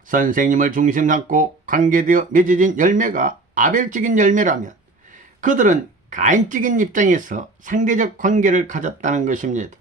선생님을 중심 삼고 관계되어 맺어진 열매가 아벨적인 열매라면 그들은 가인적인 입장에서 상대적 관계를 가졌다는 것입니다.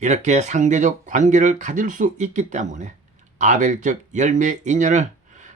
이렇게 상대적 관계를 가질 수 있기 때문에 아벨적 열매 인연을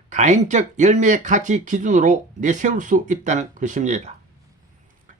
가인적 열매의 가치 기준으로 내세울 수 있다는 것입니다.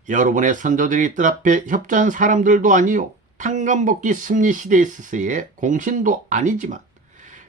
여러분의 선조들이 뜻 앞에 협조한 사람들도 아니요 탕감복귀 승리시대에 있어서의 공신도 아니지만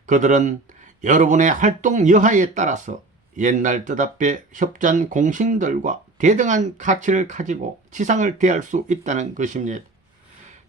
그들은 여러분의 활동 여하에 따라서 옛날 뜻 앞에 협조한 공신들과 대등한 가치를 가지고 지상을 대할 수 있다는 것입니다.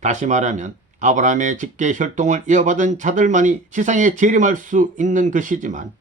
다시 말하면 아브라함의 직계 혈통을 이어받은 자들만이 지상에 재림할 수 있는 것이지만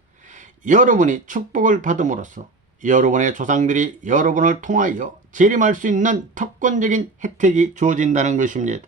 여러분이 축복을 받음으로써 여러분의 조상들이 여러분을 통하여 재림할 수 있는 특권적인 혜택이 주어진다는 것입니다.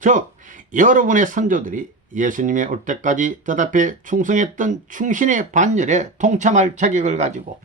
즉 여러분의 선조들이 예수님의 올 때까지 뜻 앞에 충성했던 충신의 반열에 동참할 자격을 가지고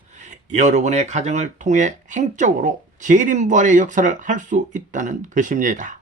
여러분의 가정을 통해 행적으로 재림부활의 역사를 할 수 있다는 것입니다.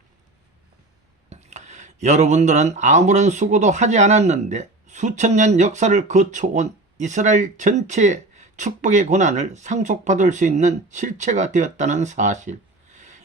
여러분들은 아무런 수고도 하지 않았는데 수천 년 역사를 거쳐온 이스라엘 전체의 축복의 고난을 상속받을 수 있는 실체가 되었다는 사실,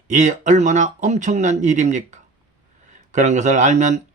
이 얼마나 엄청난 일입니까? 그런 것을 알면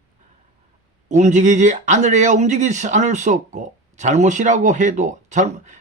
움직이지 않으려야 움직이지 않을 수 없고, 잘못이라고 해도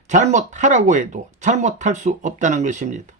잘못하라고 해도 잘못할 수 없다는 것입니다.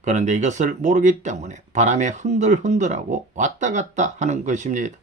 그런데 이것을 모르기 때문에 바람에 흔들흔들하고 왔다 갔다 하는 것입니다.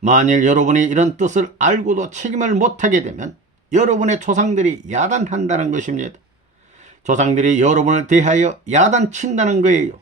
만일 여러분이 이런 뜻을 알고도 책임을 못하게 되면 여러분의 조상들이 야단한다는 것입니다. 조상들이 여러분을 대하여 야단친다는 거예요.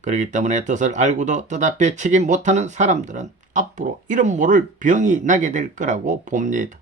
그렇기 때문에 뜻을 알고도 뜻 앞에 책임 못하는 사람들은 앞으로 이름 모를 병이 나게 될 거라고 봅니다.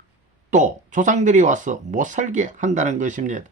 또 조상들이 와서 못 살게 한다는 것입니다.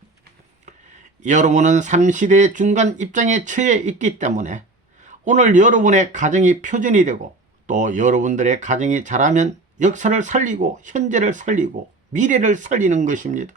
여러분은 3시대의 중간 입장에 처해 있기 때문에 오늘 여러분의 가정이 표준이 되고, 또 여러분들의 가정이 자라면 역사를 살리고 현재를 살리고 미래를 살리는 것입니다.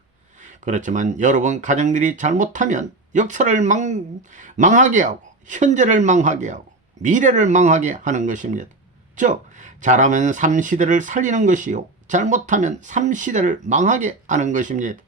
그렇지만 여러분 가정들이 잘못하면 역사를 망하게 하고 현재를 망하게 하고 미래를 망하게 하는 것입니다. 즉 잘하면 3시대를 살리는 것이요, 잘못하면 3시대를 망하게 하는 것입니다.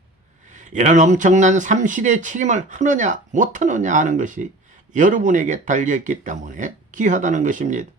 이런 엄청난 3시대의 책임을 하느냐 못하느냐 하는 것이 여러분에게 달려있기 때문에 귀하다는 것입니다.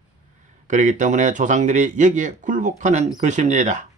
그렇기 때문에 조상들이 여기에 굴복하는 것입니다.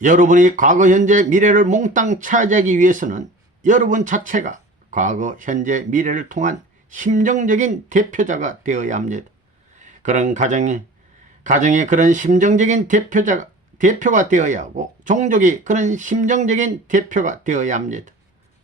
여러분이 과거, 현재, 미래를 몽땅 차지하기 위해서는 여러분 자체가 과거, 현재, 미래를 통한 심정적인 대표자가 되어야 합니다. 그런 가정에 그런 심정적인 대표가 되어야 하고, 종족이 그런 심정적인 대표가 되어야 합니다.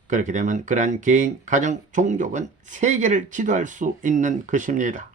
그렇게 되면 그러한 개인, 가정, 종족은 세계를 지도할 수 있는 것입니다.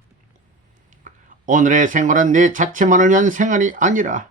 오늘의 생활은 내 자체만을 위한 생활이 아니라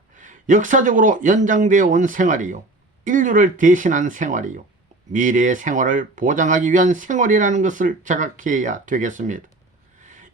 역사적으로 연장되어 온 생활이요, 인류를 대신한 생활이요, 미래의 생활을 보장하기 위한 생활이라는 것을 자각해야 되겠습니다.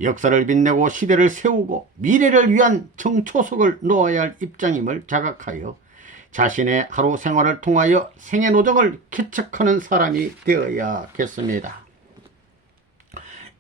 역사를 빛내고 시대를 세우고 미래를 위한 정초석을 놓아야 할 입장임을 자각하여 자신의 하루 생활을 통하여 생애 노정을 개척하는 사람이 되어야겠습니다.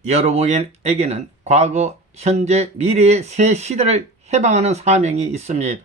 여러분에게는 과거, 현재, 미래의 세 시대를 해방하는 사명이 있습니다.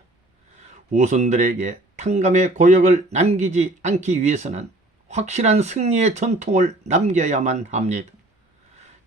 후손들에게 탕감의 고역을 남기지 않기 위해서는 확실한 승리의 전통을 남겨야만 합니다.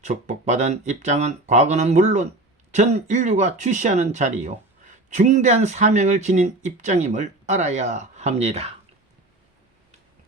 축복받은 입장은 과거는 물론 전 인류가 주시하는 자리요, 중대한 사명을 지닌 입장임을 알아야 합니다.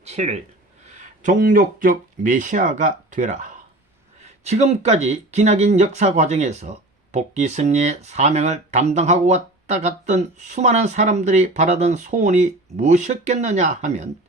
7. 종족적 메시아가 되라. 지금까지 기나긴 역사 과정에서 복귀 승리의 사명을 담당하고 왔다 갔던 수많은 사람들이 바라던 소원이 무엇이었겠느냐 하면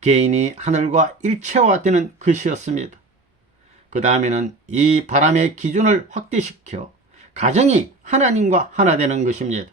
개인이 하늘과 일체화되는 것이었습니다. 그 다음에는 이 바람의 기준을 확대시켜 가정이 하나님과 하나 되는 것입니다.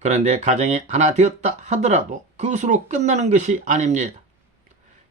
그런데 가정이 하나 되었다 하더라도 그것으로 끝나는 것이 아닙니다.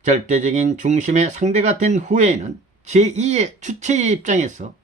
절대적인 중심의 상대가 된 후에는 제2의 주체의 입장에서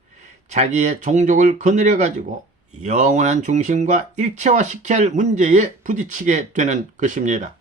자기의 종족을 거느려 가지고 영원한 중심과 일체화시켜야 할 문제에 부딪히게 되는 것입니다.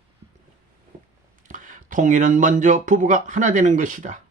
통일은 먼저 부부가 하나 되는 것이다.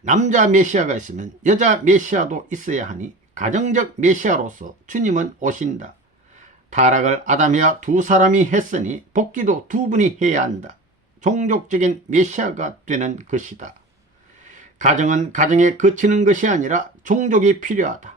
남자 메시아가 있으면 여자 메시아도 있어야 하니 가정적 메시아로서 주님은 오신다. 타락을 아담이와 두 사람이 했으니 복귀도 두 분이 해야 한다. 종족적인 메시아가 되는 것이다. 가정은 가정에 그치는 것이 아니라 종족이 필요하다.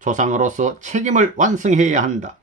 조상으로서 책임을 완성해야 한다.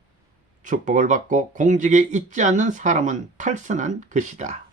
축복을 받고 공직에 있지 않는 사람은 탈선한 것이다.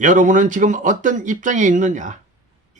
여러분은 지금 어떤 입장에 있느냐?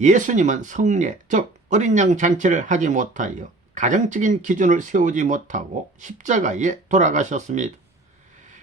예수님은 성례, 즉 어린 양 잔치를 하지 못하여 가정적인 기준을 세우지 못하고 십자가에 돌아가셨습니다.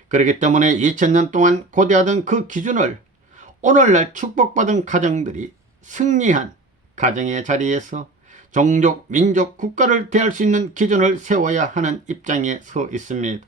그렇기 때문에 2000년 동안 고대하던 그 기준을 오늘날 축복받은 가정들이 승리한 가정의 자리에서 종족, 민족, 국가를 대할 수 있는 기준을 세워야 하는 입장에 서 있습니다.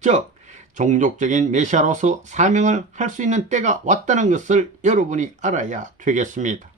즉 종족적인 메시아로서 사명을 할 수 있는 때가 왔다는 것을 여러분이 알아야 되겠습니다.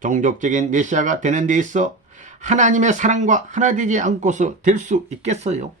종족적인 메시아가 되는 데 있어 하나님의 사랑과 하나 되지 않고서 될 수 있겠어요?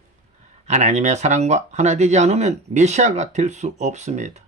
하나님의 사랑과 하나 되지 않으면 메시아가 될 수 없습니다.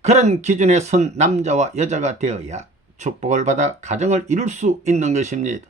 그런 기준에 선 남자와 여자가 되어야 축복을 받아 가정을 이룰 수 있는 것입니다.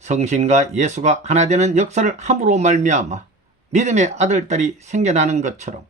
성신과 예수가 하나 되는 역사를 함으로 말미암아 믿음의 아들딸이 생겨나는 것처럼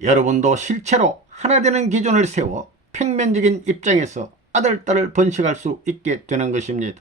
여러분도 실체로 하나 되는 기준을 세워 평면적인 입장에서 아들딸을 번식할 수 있게 되는 것입니다.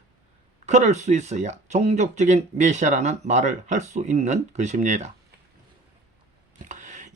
그럴 수 있어야 종족적인 메시아라는 말을 할 수 있는 것입니다.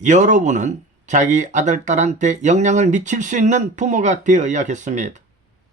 여러분은 자기 아들, 딸한테 영향을 미칠 수 있는 부모가 되어야겠습니다.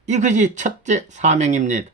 이것이 첫째 사명입니다.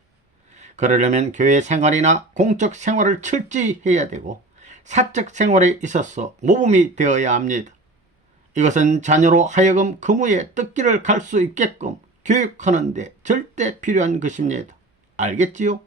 그러려면 교회 생활이나 공적 생활을 철저히 해야 되고 사적 생활에 있어서 모범이 되어야 합니다. 이것은 자녀로 하여금 그무의 뜻길을 갈 수 있게끔 교육하는 데 절대 필요한 것입니다. 알겠지요?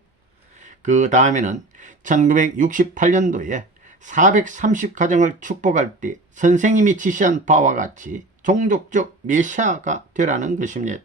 그 다음에는 1968년도에 430가정을 축복할 때 선생님이 지시한 바와 같이 종족적 메시아가 되라는 것입니다.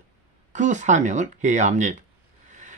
그 사명을 해야 합니다.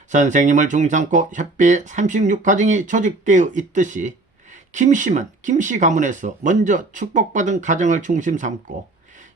선생님을 중심삼고 협회에 36가정이 조직되어 있듯이 김씨는 김씨 가문에서 먼저 축복받은 가정을 중심 삼고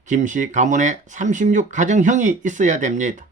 김씨 가문에 36가정형이 있어야 됩니다.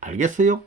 알겠어요?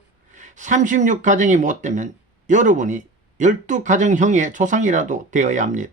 36가정이 못되면 여러분이 12가정형의 조상이라도 되어야 합니다.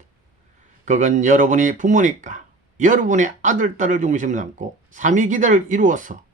그건 여러분이 부모니까 여러분의 아들, 딸을 중심 삼고 삼위기대를 이루어서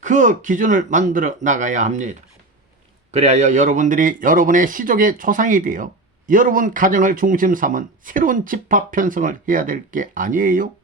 그 기준을 만들어 나가야 합니다. 그래야 여러분들이 여러분의 시족의 조상이 되어 여러분 가정을 중심 삼은 새로운 지파 편성을 해야 될 게 아니에요?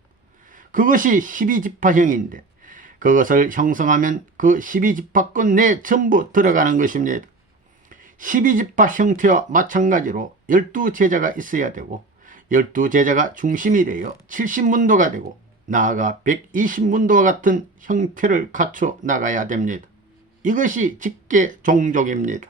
그것이 12지파형인데 그것을 형성하면 그 12지파권 내 전부 들어가는 것입니다. 12지파 형태와 마찬가지로 12제자가 있어야 되고 12제자가 중심이 되어 70문도가 되고 나아가 120문도와 같은 형태를 갖춰 나가야 됩니다. 이것이 직계 종족입니다.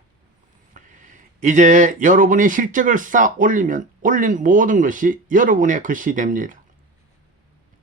이제 여러분이 실적을 쌓아 올리면 올린 모든 것이 여러분의 것이 됩니다.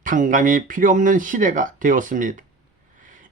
탕감이 필요 없는 시대가 되었습니다.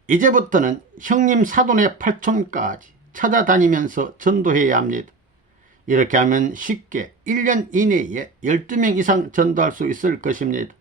이제부터는 형님 사돈의 팔촌까지 찾아다니면서 전도해야 합니다. 이렇게 하면 쉽게 1년 이내에 12명 이상 전도할 수 있을 것입니다.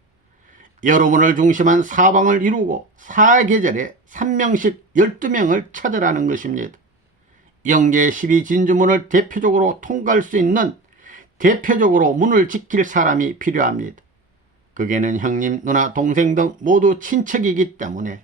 여러분을 중심한 사방을 이루고 사계절에 3명씩 12명을 찾으라는 것입니다. 영계 12진주문을 대표적으로 통과할 수 있는 대표적으로 문을 지킬 사람이 필요합니다. 그게는 형님, 누나, 동생 등 모두 친척이기 때문에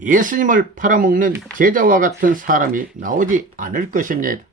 예수님을 팔아먹는 제자와 같은 사람이 나오지 않을 것입니다.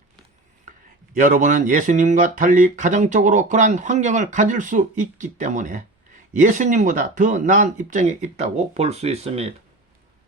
여러분은 예수님과 달리 가정적으로 그러한 환경을 가질 수 있기 때문에 예수님보다 더 나은 입장에 있다고 볼 수 있습니다.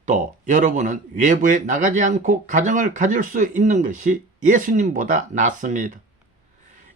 또 여러분은 외부에 나가지 않고 가정을 가질 수 있는 것이 예수님보다 낫습니다.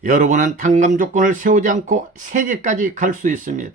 여러분은 탕감 조건을 세우지 않고 세계까지 갈 수 있습니다.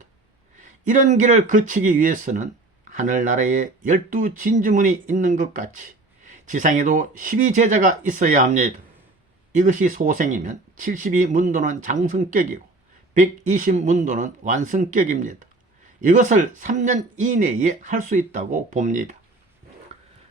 이런 길을 거치기 위해서는 하늘나라에 12진주문이 있는 것 같이 지상에도 12제자가 있어야 합니다. 이것이 소생이면 72문도는 장성격이고 120문도는 완성격입니다. 이것을 3년 이내에 할 수 있다고 봅니다.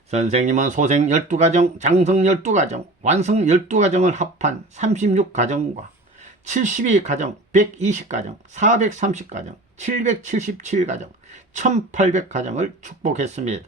선생님은 소생 12가정, 장성 12가정, 완성 12가정을 합한 36가정과 72가정, 120가정, 430가정, 777가정, 1800가정을 축복했습니다.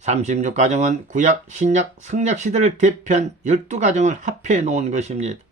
36가정은 구약, 신약, 성약 시대를 대표한 12가정을 합해 놓은 것입니다.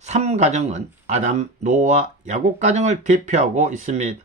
3가정은 아담, 노아, 야곱 가정을 대표하고 있습니다.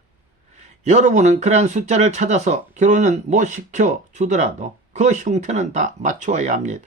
여러분은 그러한 숫자를 찾아서 결혼은 못 시켜 주더라도 그 형태는 다 맞추어야 합니다.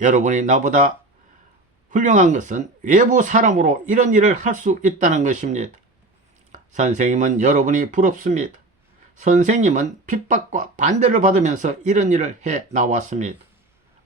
여러분이 나보다 훌륭한 것은 외부 사람으로 이런 일을 할 수 있다는 것입니다. 선생님은 여러분이 부럽습니다. 선생님은 핍박과 반대를 받으면서 이런 일을 해 나왔습니다.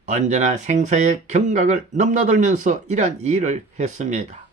언제나 생사의 경각을 넘나들면서 이러한 일을 했습니다.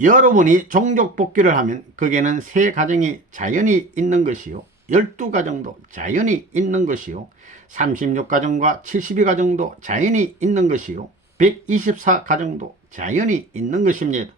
여러분이 종족 복귀를 하면 거기에는 세 가정이 자연히 있는 것이요, 12가정도 자연히 있는 것이요, 36가정과 72가정도 자연히 있는 것이요, 124가정도 자연히 있는 것입니다.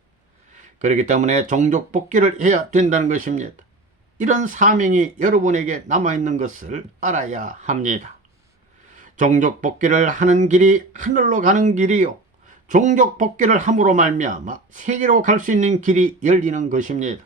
그렇기 때문에 종족 복귀를 해야 된다는 것입니다. 이런 사명이 여러분에게 남아있는 것을 알아야 합니다. 종족 복귀를 하는 길이 하늘로 가는 길이요, 종족 복귀를 함으로 말미암아 세계로 갈 수 있는 길이 열리는 것입니다.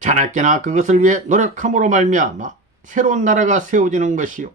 자나깨나 그것을 위해 노력함으로 말미암아 새로운 나라가 세워지는 것이요,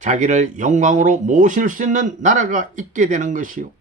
자기를 영광으로 모실 수 있는 나라가 있게 되는 것이요,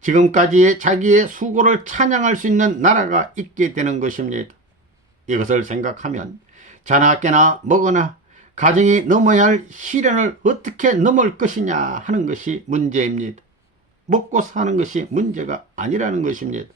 지금까지의 자기의 수고를 찬양할 수 있는 나라가 있게 되는 것입니다. 이것을 생각하면 자나깨나 먹거나 가정이 넘어야 할 시련을 어떻게 넘을 것이냐 하는 것이 문제입니다. 먹고 사는 것이 문제가 아니라는 것입니다.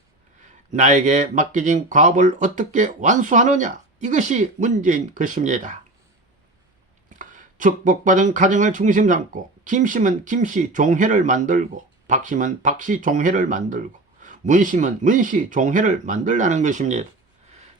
나에게 맡겨진 과업을 어떻게 완수하느냐, 이것이 문제인 것입니다. 축복받은 가정을 중심 삼고 김씨면 김씨 종회를 만들고 박씨면 박씨 종회를 만들고 문씨면 문씨 종회를 만들라는 것입니다.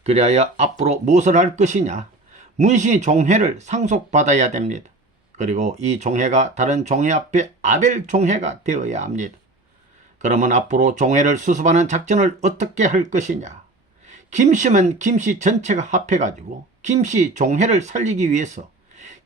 그래야 앞으로 무엇을 할 것이냐, 문씨 종회를 상속받아야 됩니다. 그리고 이 종회가 다른 종회 앞에 아벨 종회가 되어야 합니다. 그러면 앞으로 종회를 수습하는 작전을 어떻게 할 것이냐, 김씨면 김씨 전체가 합해가지고 김씨 종회를 살리기 위해서,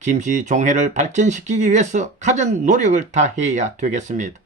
김씨 종회를 발전시키기 위해서 가진 노력을 다 해야 되겠습니다.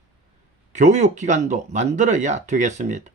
교육기관도 만들어야 되겠습니다.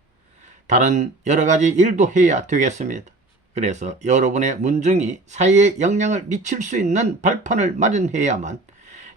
다른 여러가지 일도 해야 되겠습니다. 그래서 여러분의 문중이 사회에 영향을 미칠 수 있는 발판을 마련해야만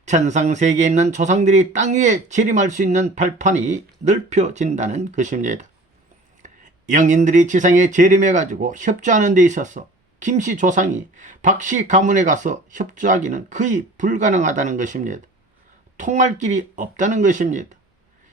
천상세계에 있는 조상들이 땅 위에 재림할 수 있는 발판이 넓혀진다는 것입니다. 영인들이 지상에 재림해가지고 협조하는 데 있어서 김씨 조상이 박씨 가문에 가서 협조하기는 거의 불가능하다는 것입니다. 통할 길이 없다는 것입니다.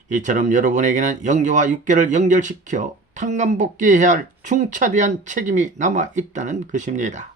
이처럼 여러분에게는 영계와 육계를 연결시켜 탕감복귀해야 할 중차대한 책임이 남아있다는 것입니다.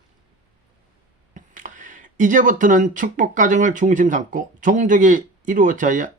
이제부터는 축복가정을 중심 삼고 종족이 이루어져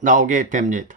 나오게 됩니다.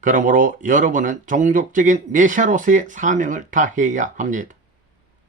그러므로 여러분은 종족적인 메시아로서의 사명을 다해야 합니다.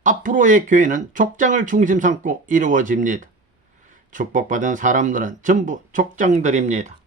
앞으로의 교회는 족장을 중심 삼고 이루어집니다. 축복받은 사람들은 전부 족장들입니다.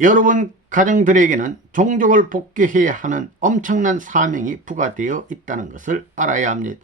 여러분 가정들에게는 종족을 복귀해야 하는 엄청난 사명이 부과되어 있다는 것을 알아야 합니다.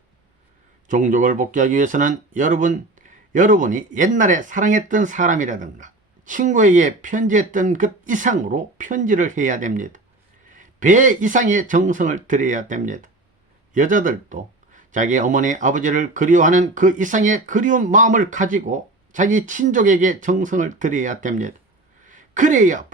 종족을 복귀하기 위해서는 여러분이 옛날에 사랑했던 사람이라든가 친구에게 편지했던 것 이상으로 편지를 해야 됩니다. 배 이상의 정성을 들여야 됩니다. 여자들도 자기 어머니 아버지를 그리워하는 그 이상의 그리운 마음을 가지고 자기 친족에게 정성을 들여야 됩니다. 그래야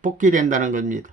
복귀된다는 겁니다.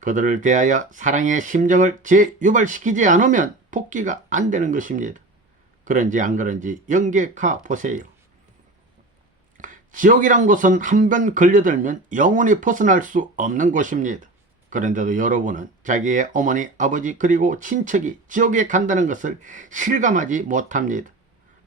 그들을 대하여 사랑의 심정을 재유발시키지 않으면 복귀가 안 되는 것입니다. 그런지 안 그런지 영계가 보세요. 지옥이란 곳은 한번 걸려들면 영원히 벗어날 수 없는 곳입니다. 그런데도 여러분은 자기의 어머니, 아버지 그리고 친척이 지옥에 간다는 것을 실감하지 못합니다.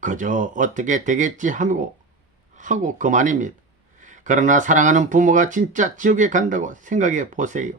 그저 어떻게 되겠지 하고 그만입니다. 그러나 사랑하는 부모가 진짜 지옥에 간다고 생각해 보세요.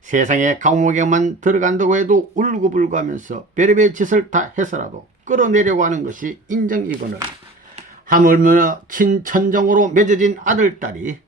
세상에 감옥에만 들어간다고 해도 울고불고 하면서 별의별 짓을 다 해서라도 끌어내려고 하는 것이 인정이거늘 하물며 친천정으로 맺어진 아들, 딸이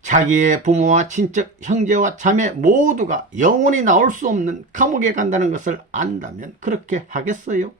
자기의 부모와 친척, 형제와 자매 모두가 영원히 나올 수 없는 감옥에 간다는 것을 안다면 그렇게 하겠어요?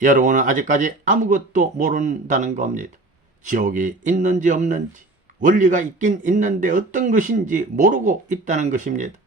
여러분은 아직까지 아무것도 모른다는 겁니다. 지옥이 있는지 없는지, 원리가 있긴 있는데 어떤 것인지 모르고 있다는 것입니다.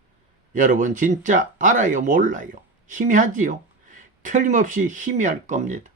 여러분 진짜 알아요, 몰라요? 희미하지요? 틀림없이 희미할 겁니다.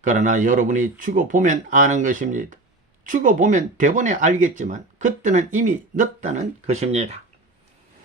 그러나 여러분이 죽어보면 아는 것입니다. 죽어보면 대본에 알겠지만 그때는 이미 늦다는 것입니다.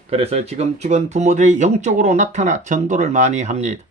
그래서 지금 죽은 부모들이 영적으로 나타나 전도를 많이 합니다.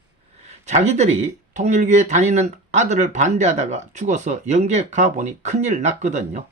자기들이 통일교에 다니는 아들을 반대하다가 죽어서 영계 가보니 큰일 났거든요.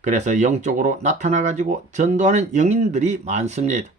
그래서 영적으로 나타나가지고 전도하는 영인들이 많습니다.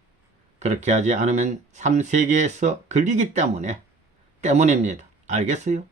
그렇게 하지 않으면 3세계에서 걸리기 때문입니다. 알겠어요?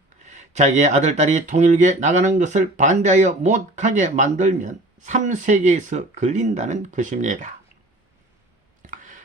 자기의 아들, 딸이 통일교에 나가는 것을 반대하여 못 가게 만들면 3세계에서 걸린다는 것입니다.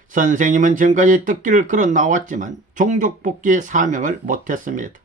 선생님은 지금까지 뜻길을 걸어 나왔지만 종족복귀의 사명을 못했습니다.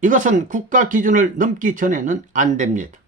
이것은 국가 기준을 넘기 전에는 안 됩니다.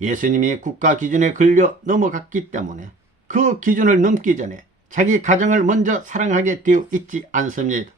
예수님이 국가 기준에 걸려 넘어갔기 때문에 그 기준을 넘기 전에 자기 가정을 먼저 사랑하게 되어 있지 않습니다.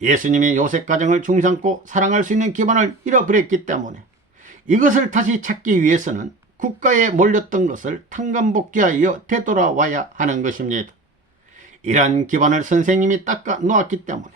예수님이 요셉 가정을 중심삼고 사랑할 수 있는 기반을 잃어버렸기 때문에 이것을 다시 찾기 위해서는 국가에 몰렸던 것을 탕감복귀하여 되돌아와야 하는 것입니다. 이러한 기반을 선생님이 닦아 놓았기 때문에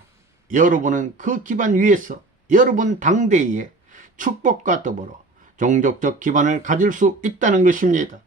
여러분은 그 기반 위에서 여러분 당대에 축복과 더불어 종족적 기반을 가질 수 있다는 것입니다.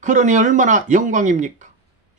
그러니 얼마나 영광입니까?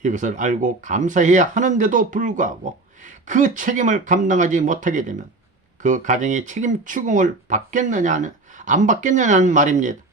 이것을 알고 감사해야 하는데도 불구하고 그 책임을 감당하지 못하게 되면 그 가정의 책임 추궁을 받겠느냐 안 받겠느냐는 말입니다.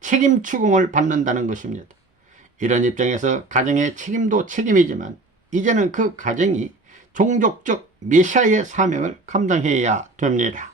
책임 추궁을 받는다는 것입니다. 이런 입장에서 가정의 책임도 책임이지만 이제는 그 가정이 종족적 메시아의 사명을 감당해야 됩니다.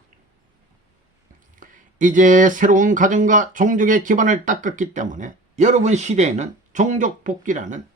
이제 새로운 가정과 종족의 기반을 닦았기 때문에 여러분 시대에는 종족 복귀라는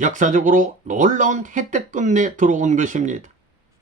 역사적으로 놀라운 혜택 끝내 들어온 것입니다.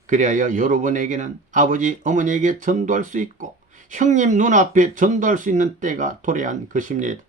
그리하여 여러분에게는 아버지 어머니에게 전도할 수 있고 형님 눈앞에 전도할 수 있는 때가 도래한 것입니다.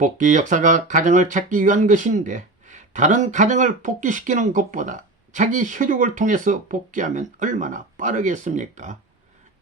복귀 역사가 가정을 찾기 위한 것인데 다른 가정을 복귀시키는 것보다 자기 혈육을 통해서 복귀하면 얼마나 빠르겠습니까?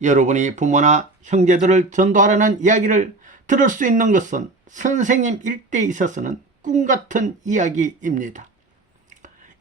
여러분이 부모나 형제들을 전도하라는 이야기를 들을 수 있는 것은 선생님 일대에 있어서는 꿈같은 이야기입니다.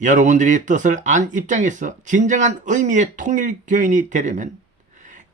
여러분들이 뜻을 안 입장에서 진정한 의미의 통일교인이 되려면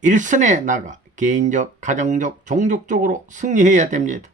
일선에 나가 개인적, 가정적, 종족적으로 승리해야 됩니다.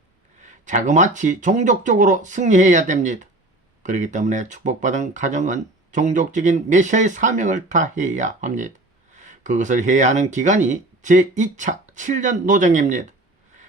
자그마치 종족적으로 승리해야 됩니다. 그렇기 때문에 축복받은 가정은 종족적인 메시아의 사명을 다해야 합니다. 그것을 해야 하는 기간이 제2차 7년 노정입니다.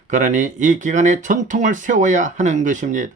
그러니 이 기간에 전통을 세워야 하는 것입니다.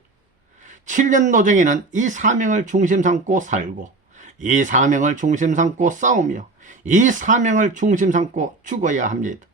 7년 노정에는 이 사명을 중심 삼고 살고 이 사명을 중심 삼고 싸우며 이 사명을 중심 삼고 죽어야 합니다.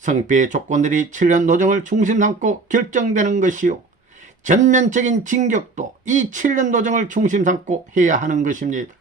성패의 조건들이 7년 노정을 중심 삼고 결정되는 것이요 전면적인 진격도 이 7년 노정을 중심 삼고 해야 하는 것입니다.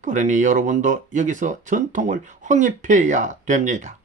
그러니 여러분도 여기서 전통을 확립해야 됩니다.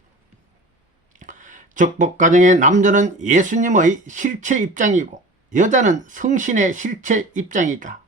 축복가정의 남자는 예수님의 실체 입장이고 여자는 성신의 실체 입장이다.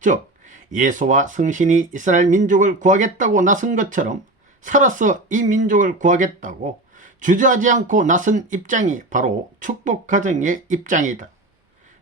즉 예수와 성신이 이스라엘 민족을 구하겠다고 나선 것처럼 살아서 이 민족을 구하겠다고 주저하지 않고 나선 입장이 바로 축복가정의 입장이다.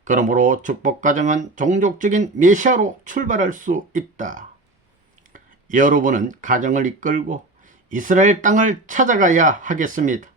그러므로 축복가정은 종족적인 메시아로 출발할 수 있다. 여러분은 가정을 이끌고 이스라엘 땅을 찾아가야 하겠습니다.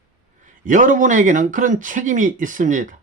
여러분에게는 그런 책임이 있습니다.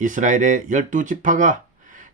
이스라엘의 12지파가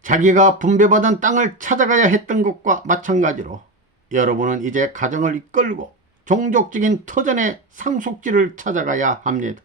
자기가 분배받은 땅을 찾아가야 했던 것과 마찬가지로 여러분은 이제 가정을 이끌고 종족적인 터전의 상속지를 찾아가야 합니다.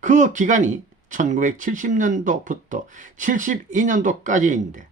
그 기간이 1970년도부터 72년도까지인데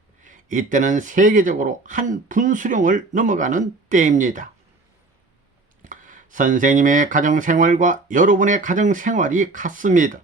이때는 세계적으로 한 분수령을 넘어가는 때입니다. 선생님의 가정생활과 여러분의 가정생활이 같습니다.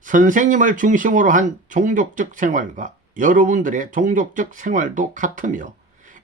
선생님을 중심으로 한 종족적 생활과 여러분들의 종족적 생활도 같으며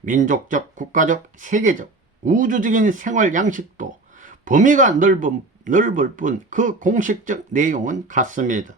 민족적, 국가적, 세계적, 우주적인 생활 양식도 범위가 넓을 뿐 그 공식적 내용은 같습니다.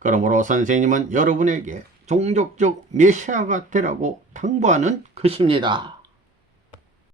그러므로 선생님은 여러분에게 종족적 메시아가 되라고 당부하는 것입니다.